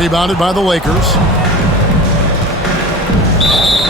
Rebounded by the Lakers.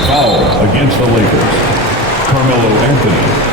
Foul against the Lakers. Carmelo Anthony.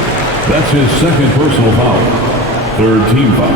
That's his second personal foul. Third team foul.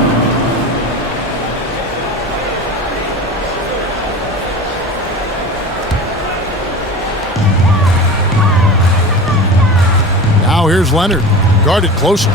Now here's Leonard. Guarded closer.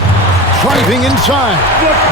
Driving inside.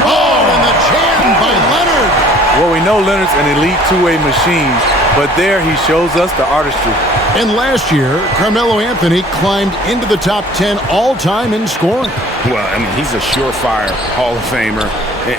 Oh, and the jam by Leonard. Well, we know Leonard's an elite two-way machine, but there he shows us the artistry. And last year, Carmelo Anthony climbed into the top 10 all-time in scoring. Well, I mean, he's a surefire Hall of Famer,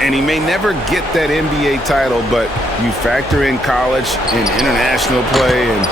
and he may never get that NBA title, but you factor in college and international play, and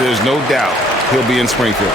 there's no doubt he'll be in Springfield.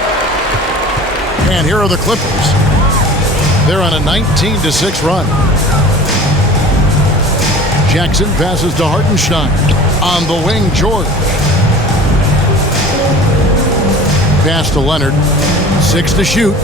And here are the Clippers. They're on a 19-6 run. Jackson passes to Hartenstein. On the wing, George. Pass to Leonard. 6 to shoot.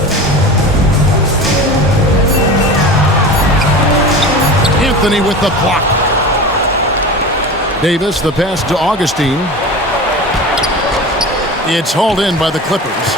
Anthony with the block. Davis, the pass to Augustine. It's hauled in by the Clippers.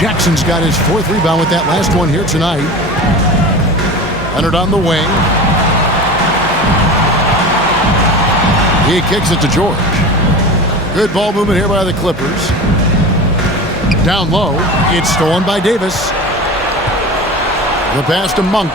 Jackson's got his 4th rebound with that last one here tonight. Leonard on the wing. He kicks it to George. Good ball movement here by the Clippers. Down low. It's stolen by Davis. The pass to Monk.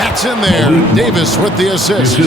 That's in there. Davis with the assist.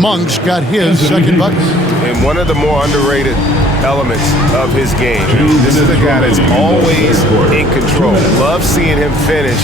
Monk's got his second bucket. And one of the more underrated elements of his game. This is a guy that's always in control. Love seeing him finish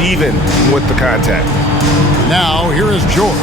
even with the contact. Now here is George.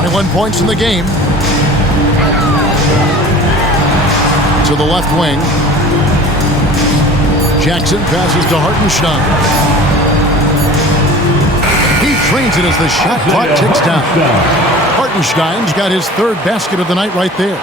21 points in the game. To the left wing. Jackson passes to Hartenstein. He drains it as the shot clock ticks down. Hartenstein's got his 3rd basket of the night right there.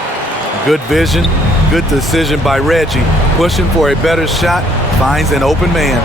Good vision, good decision by Reggie. Pushing for a better shot, finds an open man.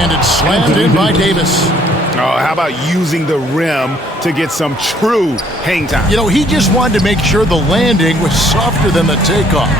And it's slammed in by Davis. Oh, how about using the rim to get some true hang time? You know, he just wanted to make sure the landing was softer than the takeoff.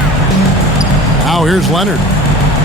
Now here's Leonard.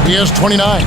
He has 29.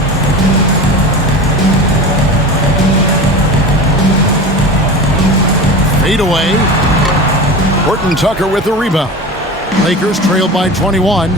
Fade away. Horton Tucker with the rebound. Lakers trail by 21.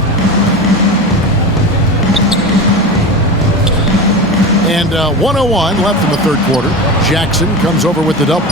And 1:01 left in the 3rd quarter. Jackson comes over with the double.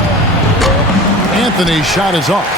Anthony's shot is off.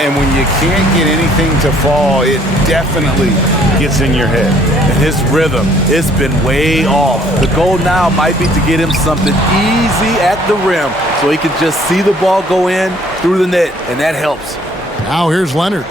And when you can't get anything to fall, it definitely gets in your head. And his rhythm, it's been way off. The goal now might be to get him something easy at the rim so he can just see the ball go in through the net, and that helps. Now here's Leonard.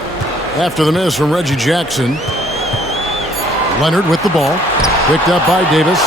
After the miss from Reggie Jackson. Leonard with the ball. Picked up by Davis.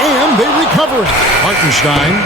And they recover it. Hartenstein.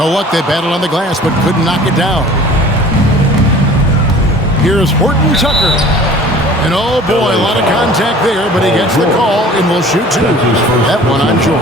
No luck, they battled on the glass but couldn't knock it down. Here's Horton Tucker. And oh boy, a lot of contact there, but he gets the call and will shoot 2. That one on George.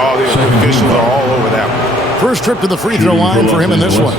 All the officials are all over that one. First trip to the free throw line for him in this one.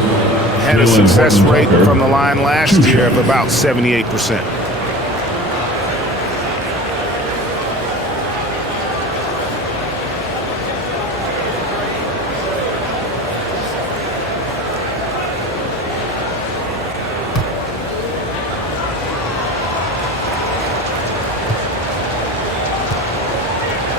Had a success rate from the line last year of about 78%.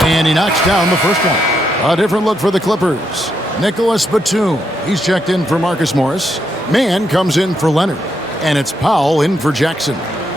And he knocks down the first one. A different look for the Clippers. Nicholas Batum. He's checked in for Marcus Morris. Mann comes in for Leonard. And it's Powell in for Jackson.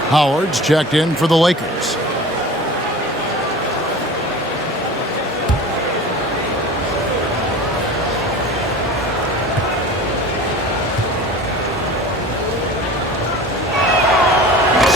Howard's checked in for the Lakers.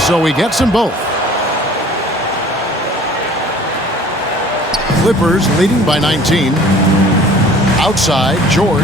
So he gets them both. Clippers leading by 19. Outside, George.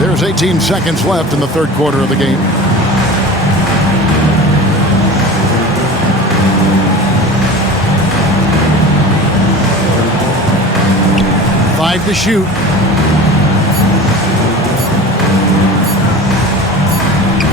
There's 18 seconds left in the 3rd quarter of the game. Five to shoot.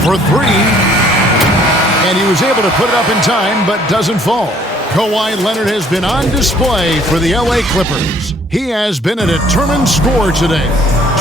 For 3. And he was able to put it up in time, but doesn't fall. Kawhi Leonard has been on display for the LA Clippers. He has been a determined scorer today.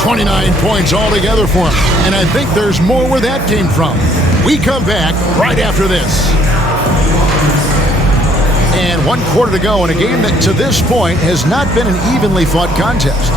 29 points altogether for him. And I think there's more where that came from. We come back right after this. And 1 quarter to go in a game that to this point has not been an evenly fought contest.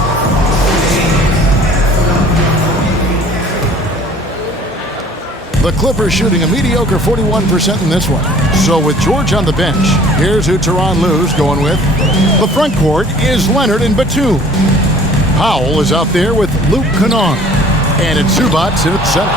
The Clippers shooting a mediocre 41% in this one. So with George on the bench, here's who Tyronn Lue's going with. The front court is Leonard and Batum. Powell is out there with Luke Kennard. And it's Zubac in at center.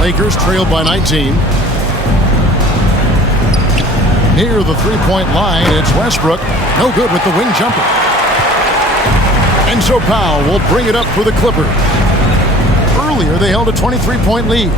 Lakers trail by 19. Near the three-point line, it's Westbrook. No good with the wing jumper. And so Powell will bring it up for the Clippers. Earlier, they held a 23-point lead.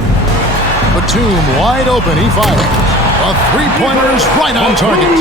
Batum wide open, he fires. A three-pointer is right on target.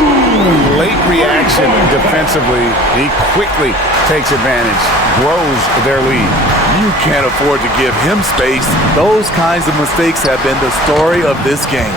Late reaction defensively. He quickly takes advantage, grows their lead. You can't afford to give him space. Those kinds of mistakes have been the story of this game.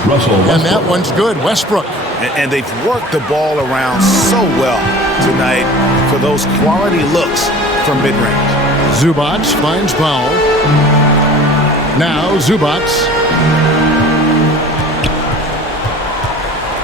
And that one's good. Westbrook. And they've worked the ball around so well tonight for those quality looks from mid-range. Zubac finds Powell. Now Zubac.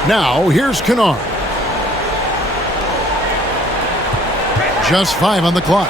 Now here's Kennard. Just 5 on the clock.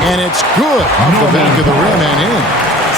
And it's good off the back of the rim and in.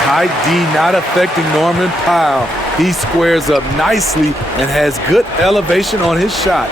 Tight D not affecting Norman Powell. He squares up nicely and has good elevation on his shot.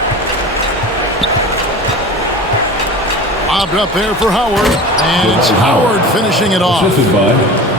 Lobbed up there for Howard. And it's Howard finishing it off.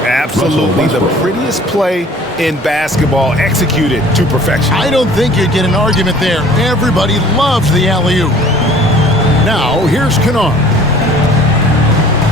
Absolutely the prettiest play in basketball, executed to perfection. I don't think you'd get an argument there. Everybody loves the alley-oop. Now here's Kennard.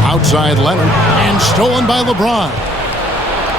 Outside Leonard, and stolen by LeBron.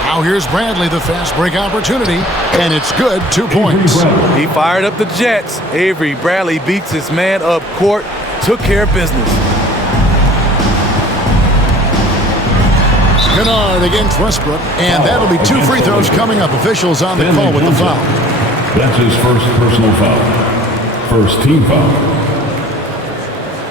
Now here's Bradley, the fast break opportunity, and it's good, 2 points. He fired up the Jets. Avery Bradley beats his man up court, took care of business. Kennard against Westbrook, and that'll be 2 free throws coming up. Officials on the call with the foul. That's his first personal foul. First team foul.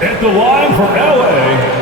At the line for LA,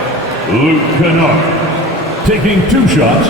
Luke Kennard, taking 2 shots.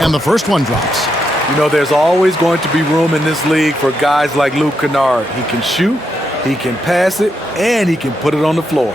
And the first one drops. You know, there's always going to be room in this league for guys like Luke Kennard. He can shoot, he can pass it, and he can put it on the floor.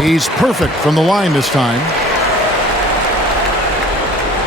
He's perfect from the line this time.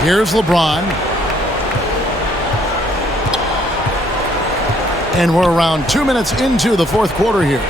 Here's LeBron. And we're around 2 minutes into the fourth quarter here.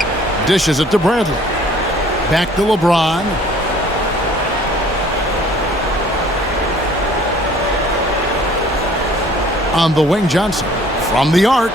Dishes it to Bradley. Back to LeBron. On the wing, Johnson. From the arc.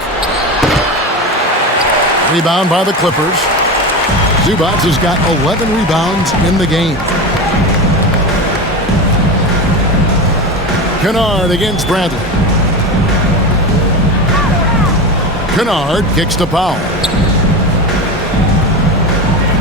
Rebound by the Clippers. Zubac has got 11 rebounds in the game. Kennard against Bradley. Kennard kicks to Powell.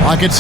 Lock at 6.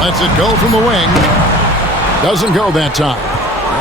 Lets it go from the wing. Doesn't go that time.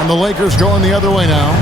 And the Lakers going the other way now.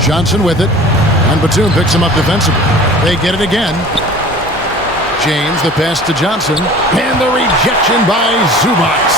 Johnson with it. And Batum picks him up defensively. They get it again. James, the pass to Johnson. And the rejection by Zubac.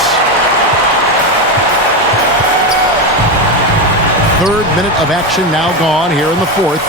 Third minute of action now gone here in the fourth.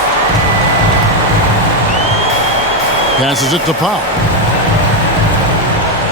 Passes it to Powell.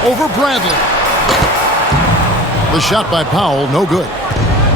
Over Bradley. The shot by Powell, no good.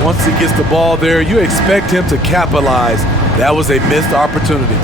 Once he gets the ball there, you expect him to capitalize. That was a missed opportunity.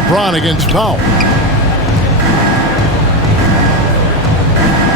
LeBron against Powell.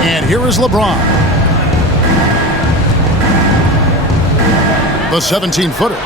And here is LeBron. The 17-footer.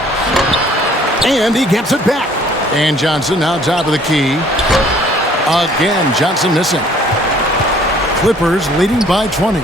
And he gets it back. And Johnson now top of the key. Again, Johnson missing. Clippers leading by 20.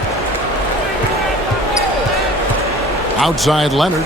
Outside Leonard.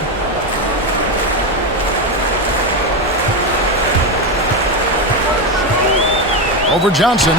Over Johnson.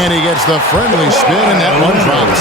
And he gets the friendly spin, and that one drops.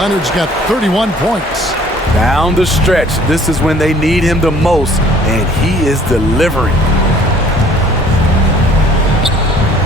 Leonard's got 31 points. Down the stretch, this is when they need him the most, and he is delivering.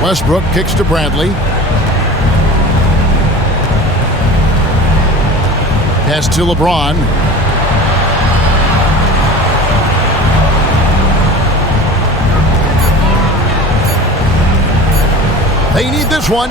Westbrook kicks to Bradley. Pass to LeBron. They need this one.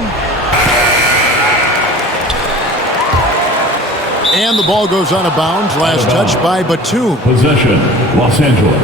And the ball goes out of bounds. Last touch by Batum. Possession, Los Angeles.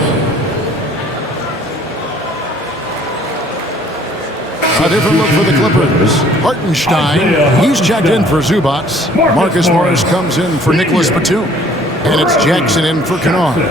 A different look for the Clippers. Hartenstein, he's checked in for Zubats. Marcus Morris comes in for Nicholas Batum. And it's Jackson in for Kennard.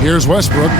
Here's Westbrook.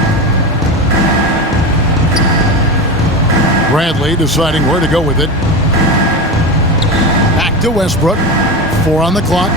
Bradley deciding where to go with it. Back to Westbrook. 4 on the clock.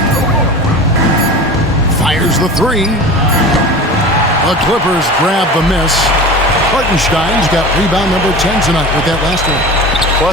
Fires the 3. The Clippers grab the miss. Hartenstein's got rebound number 10 tonight with that last one.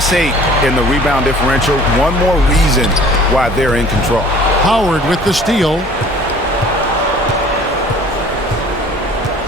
+8 in the rebound differential. One more reason why they're in control. Howard with the steal.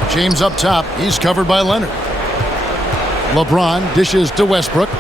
James up top. He's covered by Leonard. LeBron dishes to Westbrook.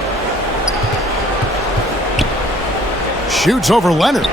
Shoots over Leonard.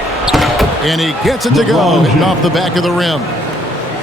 And he gets it to go, hitting off the back of the rim.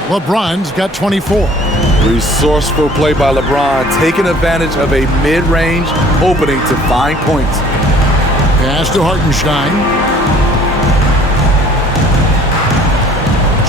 LeBron's got 24. Resourceful play by LeBron, taking advantage of a mid-range opening to find points. Pass to Hartenstein.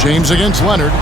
James against Leonard.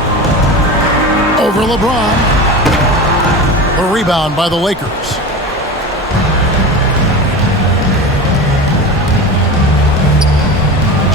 Over LeBron. A rebound by the Lakers.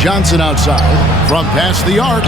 Johnson outside from past the arc.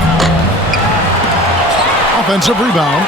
Offensive rebound.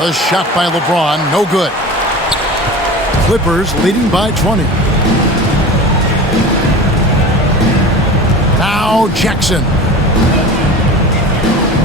A shot by LeBron, no good. Clippers leading by 20. Now Jackson.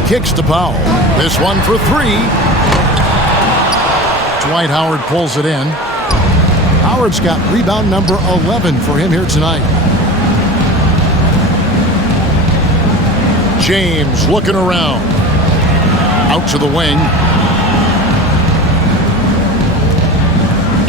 Kicks to Powell. This one for 3. Dwight Howard pulls it in. Howard's got rebound number 11 for him here tonight. James looking around. Out to the wing.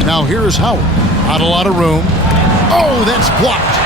Now here's Howard. Not a lot of room. Oh, that's blocked.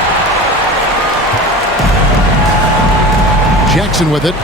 Jackson with it.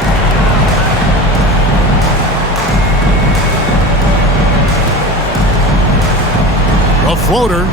A floater.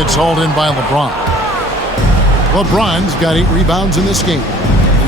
It's hauled in by LeBron. LeBron's got 8 rebounds in this game.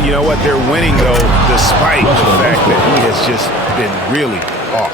You know what? They're winning, though, despite the fact that he has just been really off.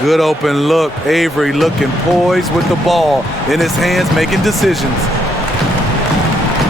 Good open look. Avery looking poised with the ball in his hands, making decisions.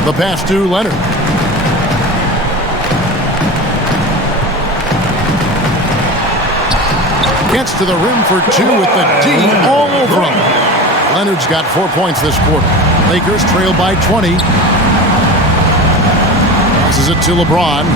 The pass to Leonard. Gets to the rim for 2 with the D all over him. Leonard's got 4 points this quarter. Lakers trail by 20. Passes it to LeBron.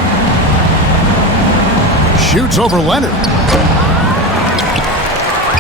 Shoots over Leonard.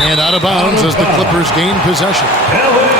And out of bounds as the Clippers gain possession.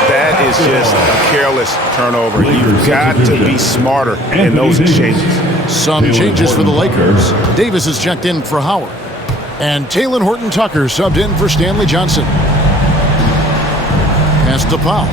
That is just a careless turnover. You've got to be smarter in those exchanges. Some changes for the Lakers. Davis is checked in for Howard. And Talen Horton-Tucker subbed in for Stanley Johnson. Pass to Powell.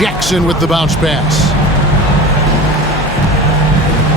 Jackson with the bounce pass.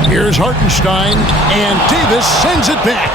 Here's Hartenstein, and Davis sends it back.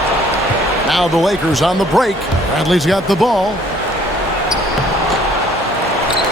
Now the Lakers on the break. Bradley's got the ball.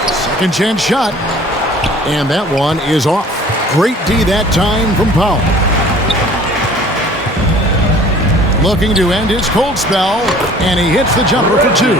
Second chance shot. And that one is off. Great D that time from Powell. Looking to end his cold spell, and he hits the jumper for 2.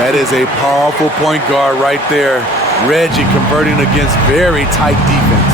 That is a powerful point guard right there. Reggie converting against very tight defense.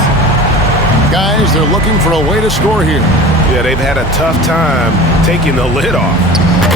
Guys, they're looking for a way to score here. Yeah, they've had a tough time taking the lid off.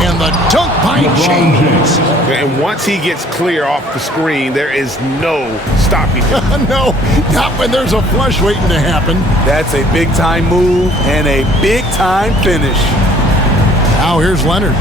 And the dunk by James. And once he gets clear off the screen, there is no stopping him. No, not when there's a flush waiting to happen. That's a big-time move and a big-time finish. Now here's Leonard.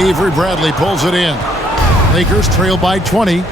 Avery Bradley pulls it in. Lakers trail by 20.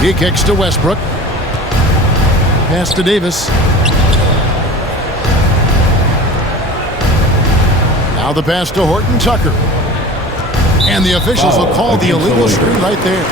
He kicks to Westbrook. Pass to Davis. Now the pass to Horton Tucker. And the officials will call the illegal screen right there.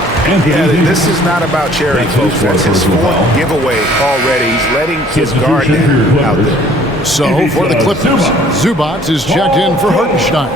Yeah, this is not about charity, folks. That's his fourth giveaway already. He's letting his guard down out there. So for the Clippers, Zubac is checked in for Hartenstein.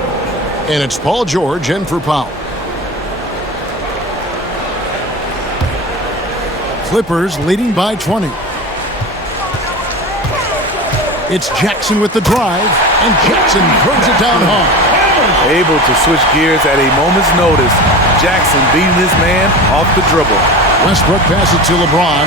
And it's Paul George in for Powell. Clippers leading by 20. It's Jackson with the drive, and Jackson throws it down hard. Able to switch gears at a moment's notice. Jackson beating his man off the dribble. Westbrook passes to LeBron.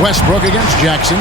Westbrook against Jackson.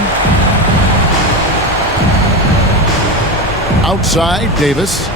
Outside, Davis.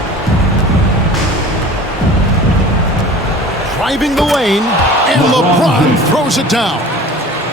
Driving the lane, and LeBron throws it down.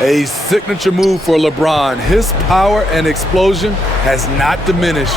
A signature move for LeBron. His power and explosion has not diminished.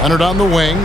Leonard on the wing.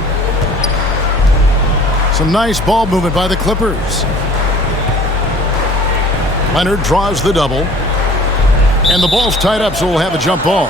Some nice ball movement by the Clippers. Leonard draws the double. And the ball's tied up, so we'll have a jump ball.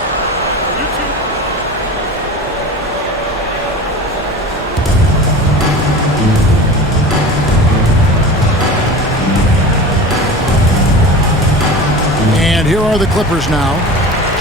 And here are the Clippers now.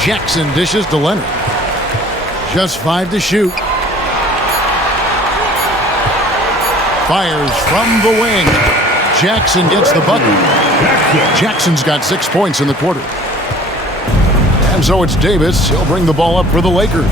Jackson dishes to Leonard. Just 5 to shoot. Fires from the wing. Jackson gets the bucket. Jackson's got 6 points in the quarter. And so it's Davis. He'll bring the ball up for the Lakers.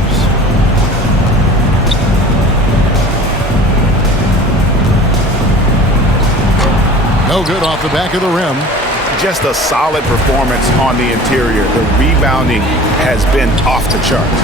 No good off the back of the rim. Just a solid performance on the interior. The rebounding has been off the charts.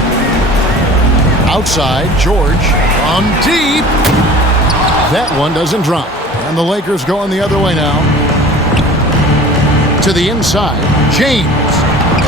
Outside, George from deep. That one doesn't drop. And the Lakers going the other way now. To the inside, James.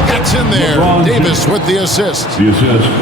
Gets in there. Davis with the assist.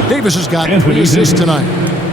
Davis has got 3 assists tonight.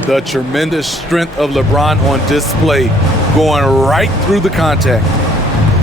The tremendous strength of LeBron on display, going right through the contact.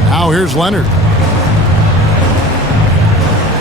Now here's Leonard.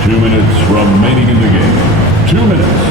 2 minutes remaining in the game. 2 minutes.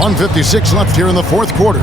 1:56 left here in the fourth quarter.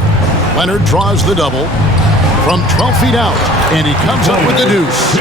Leonard draws the double from 12 feet out, and he comes up with the deuce.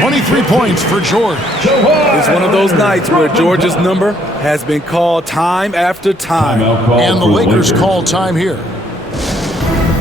23 points for George. It's one of those nights where George's number has been called time after time. And the Lakers call time here.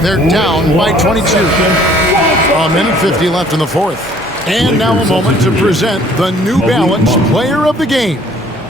They're down by 22. A minute 50 left in the fourth. And now a moment to present the New Balance Player of the Game,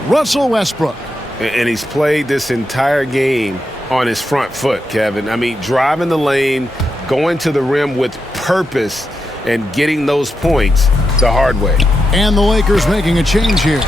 Russell Westbrook. And he's played this entire game on his front foot, Kevin. I mean, driving the lane, going to the rim with purpose, and getting those points the hard way. And the Lakers making a change here.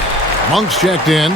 Monk's checked in.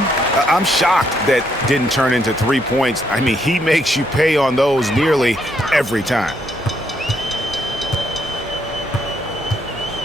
I'm shocked that didn't turn into 3 points. I mean, he makes you pay on those nearly every time.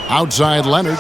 Outside Leonard.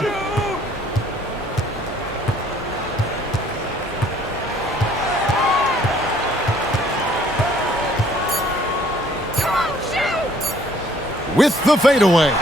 With the fadeaway.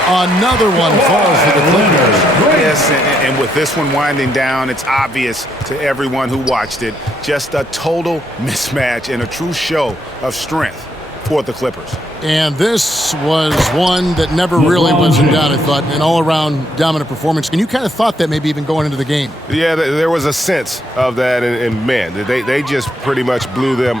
Another one falls for the Clippers. Yes, and with this one winding down, it's obvious to everyone who watched it, just a total mismatch and a true show of strength for the Clippers. And this was one that never really was in doubt, I thought, an all-around dominant performance. And you kind of thought that maybe even going into the game. Yeah, there was a sense of that, and man, they just pretty much blew them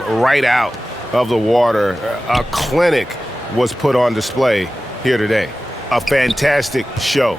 right out of the water. A clinic was put on display here today. A fantastic show.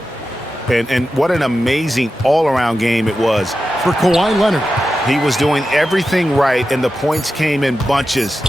And what an amazing all-around game it was. For Kawhi Leonard. He was doing everything right, and the points came in bunches.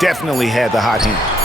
Definitely had the hot hand.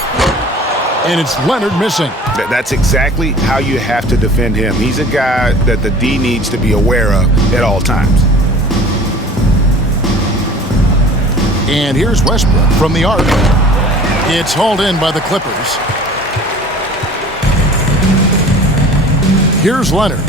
And it's Leonard missing. That's exactly how you have to defend him. He's a guy that the D needs to be aware of at all times. And here's Westbrook from the arc. It's hauled in by the Clippers. Here's Leonard.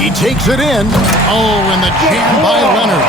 He takes it in. Oh, and the jam by Leonard.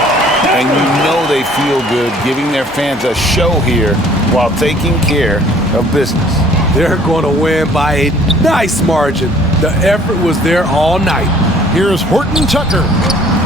And you know they feel good giving their fans a show here while taking care of business. They're going to win by a nice margin. The effort was there all night. Here's Horton Tucker.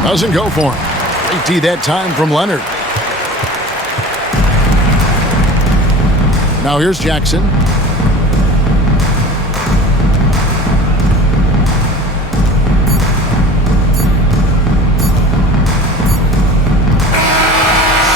Doesn't go for him. Great tee that time from Leonard. Now here's Jackson.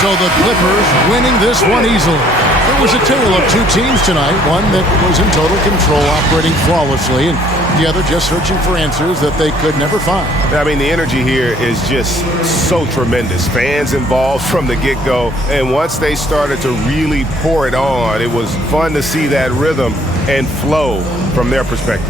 So the Clippers winning this one easily. It was a tale of two teams tonight, one that was in total control, operating flawlessly, and the other just searching for answers that they could never find. I mean, the energy here is just so tremendous. Fans involved from the get-go, and once they started to really pour it on, it was fun to see that rhythm and flow from their perspective.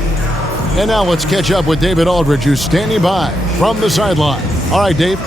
And now let's catch up with David Aldridge, who's standing by from the sideline. All right, Dave.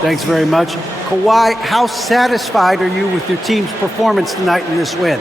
Thanks very much. Kawhi, how satisfied are you with your team's performance tonight in this win?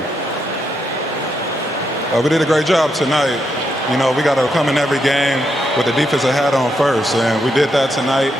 We did a great job tonight. You know, we got to come in every game with the defensive hat on first, and we did that tonight.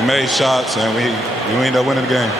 We made shots, and we ended up winning the game.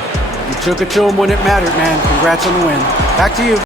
You took it to them when it mattered, man. Congrats on the win. Back to you.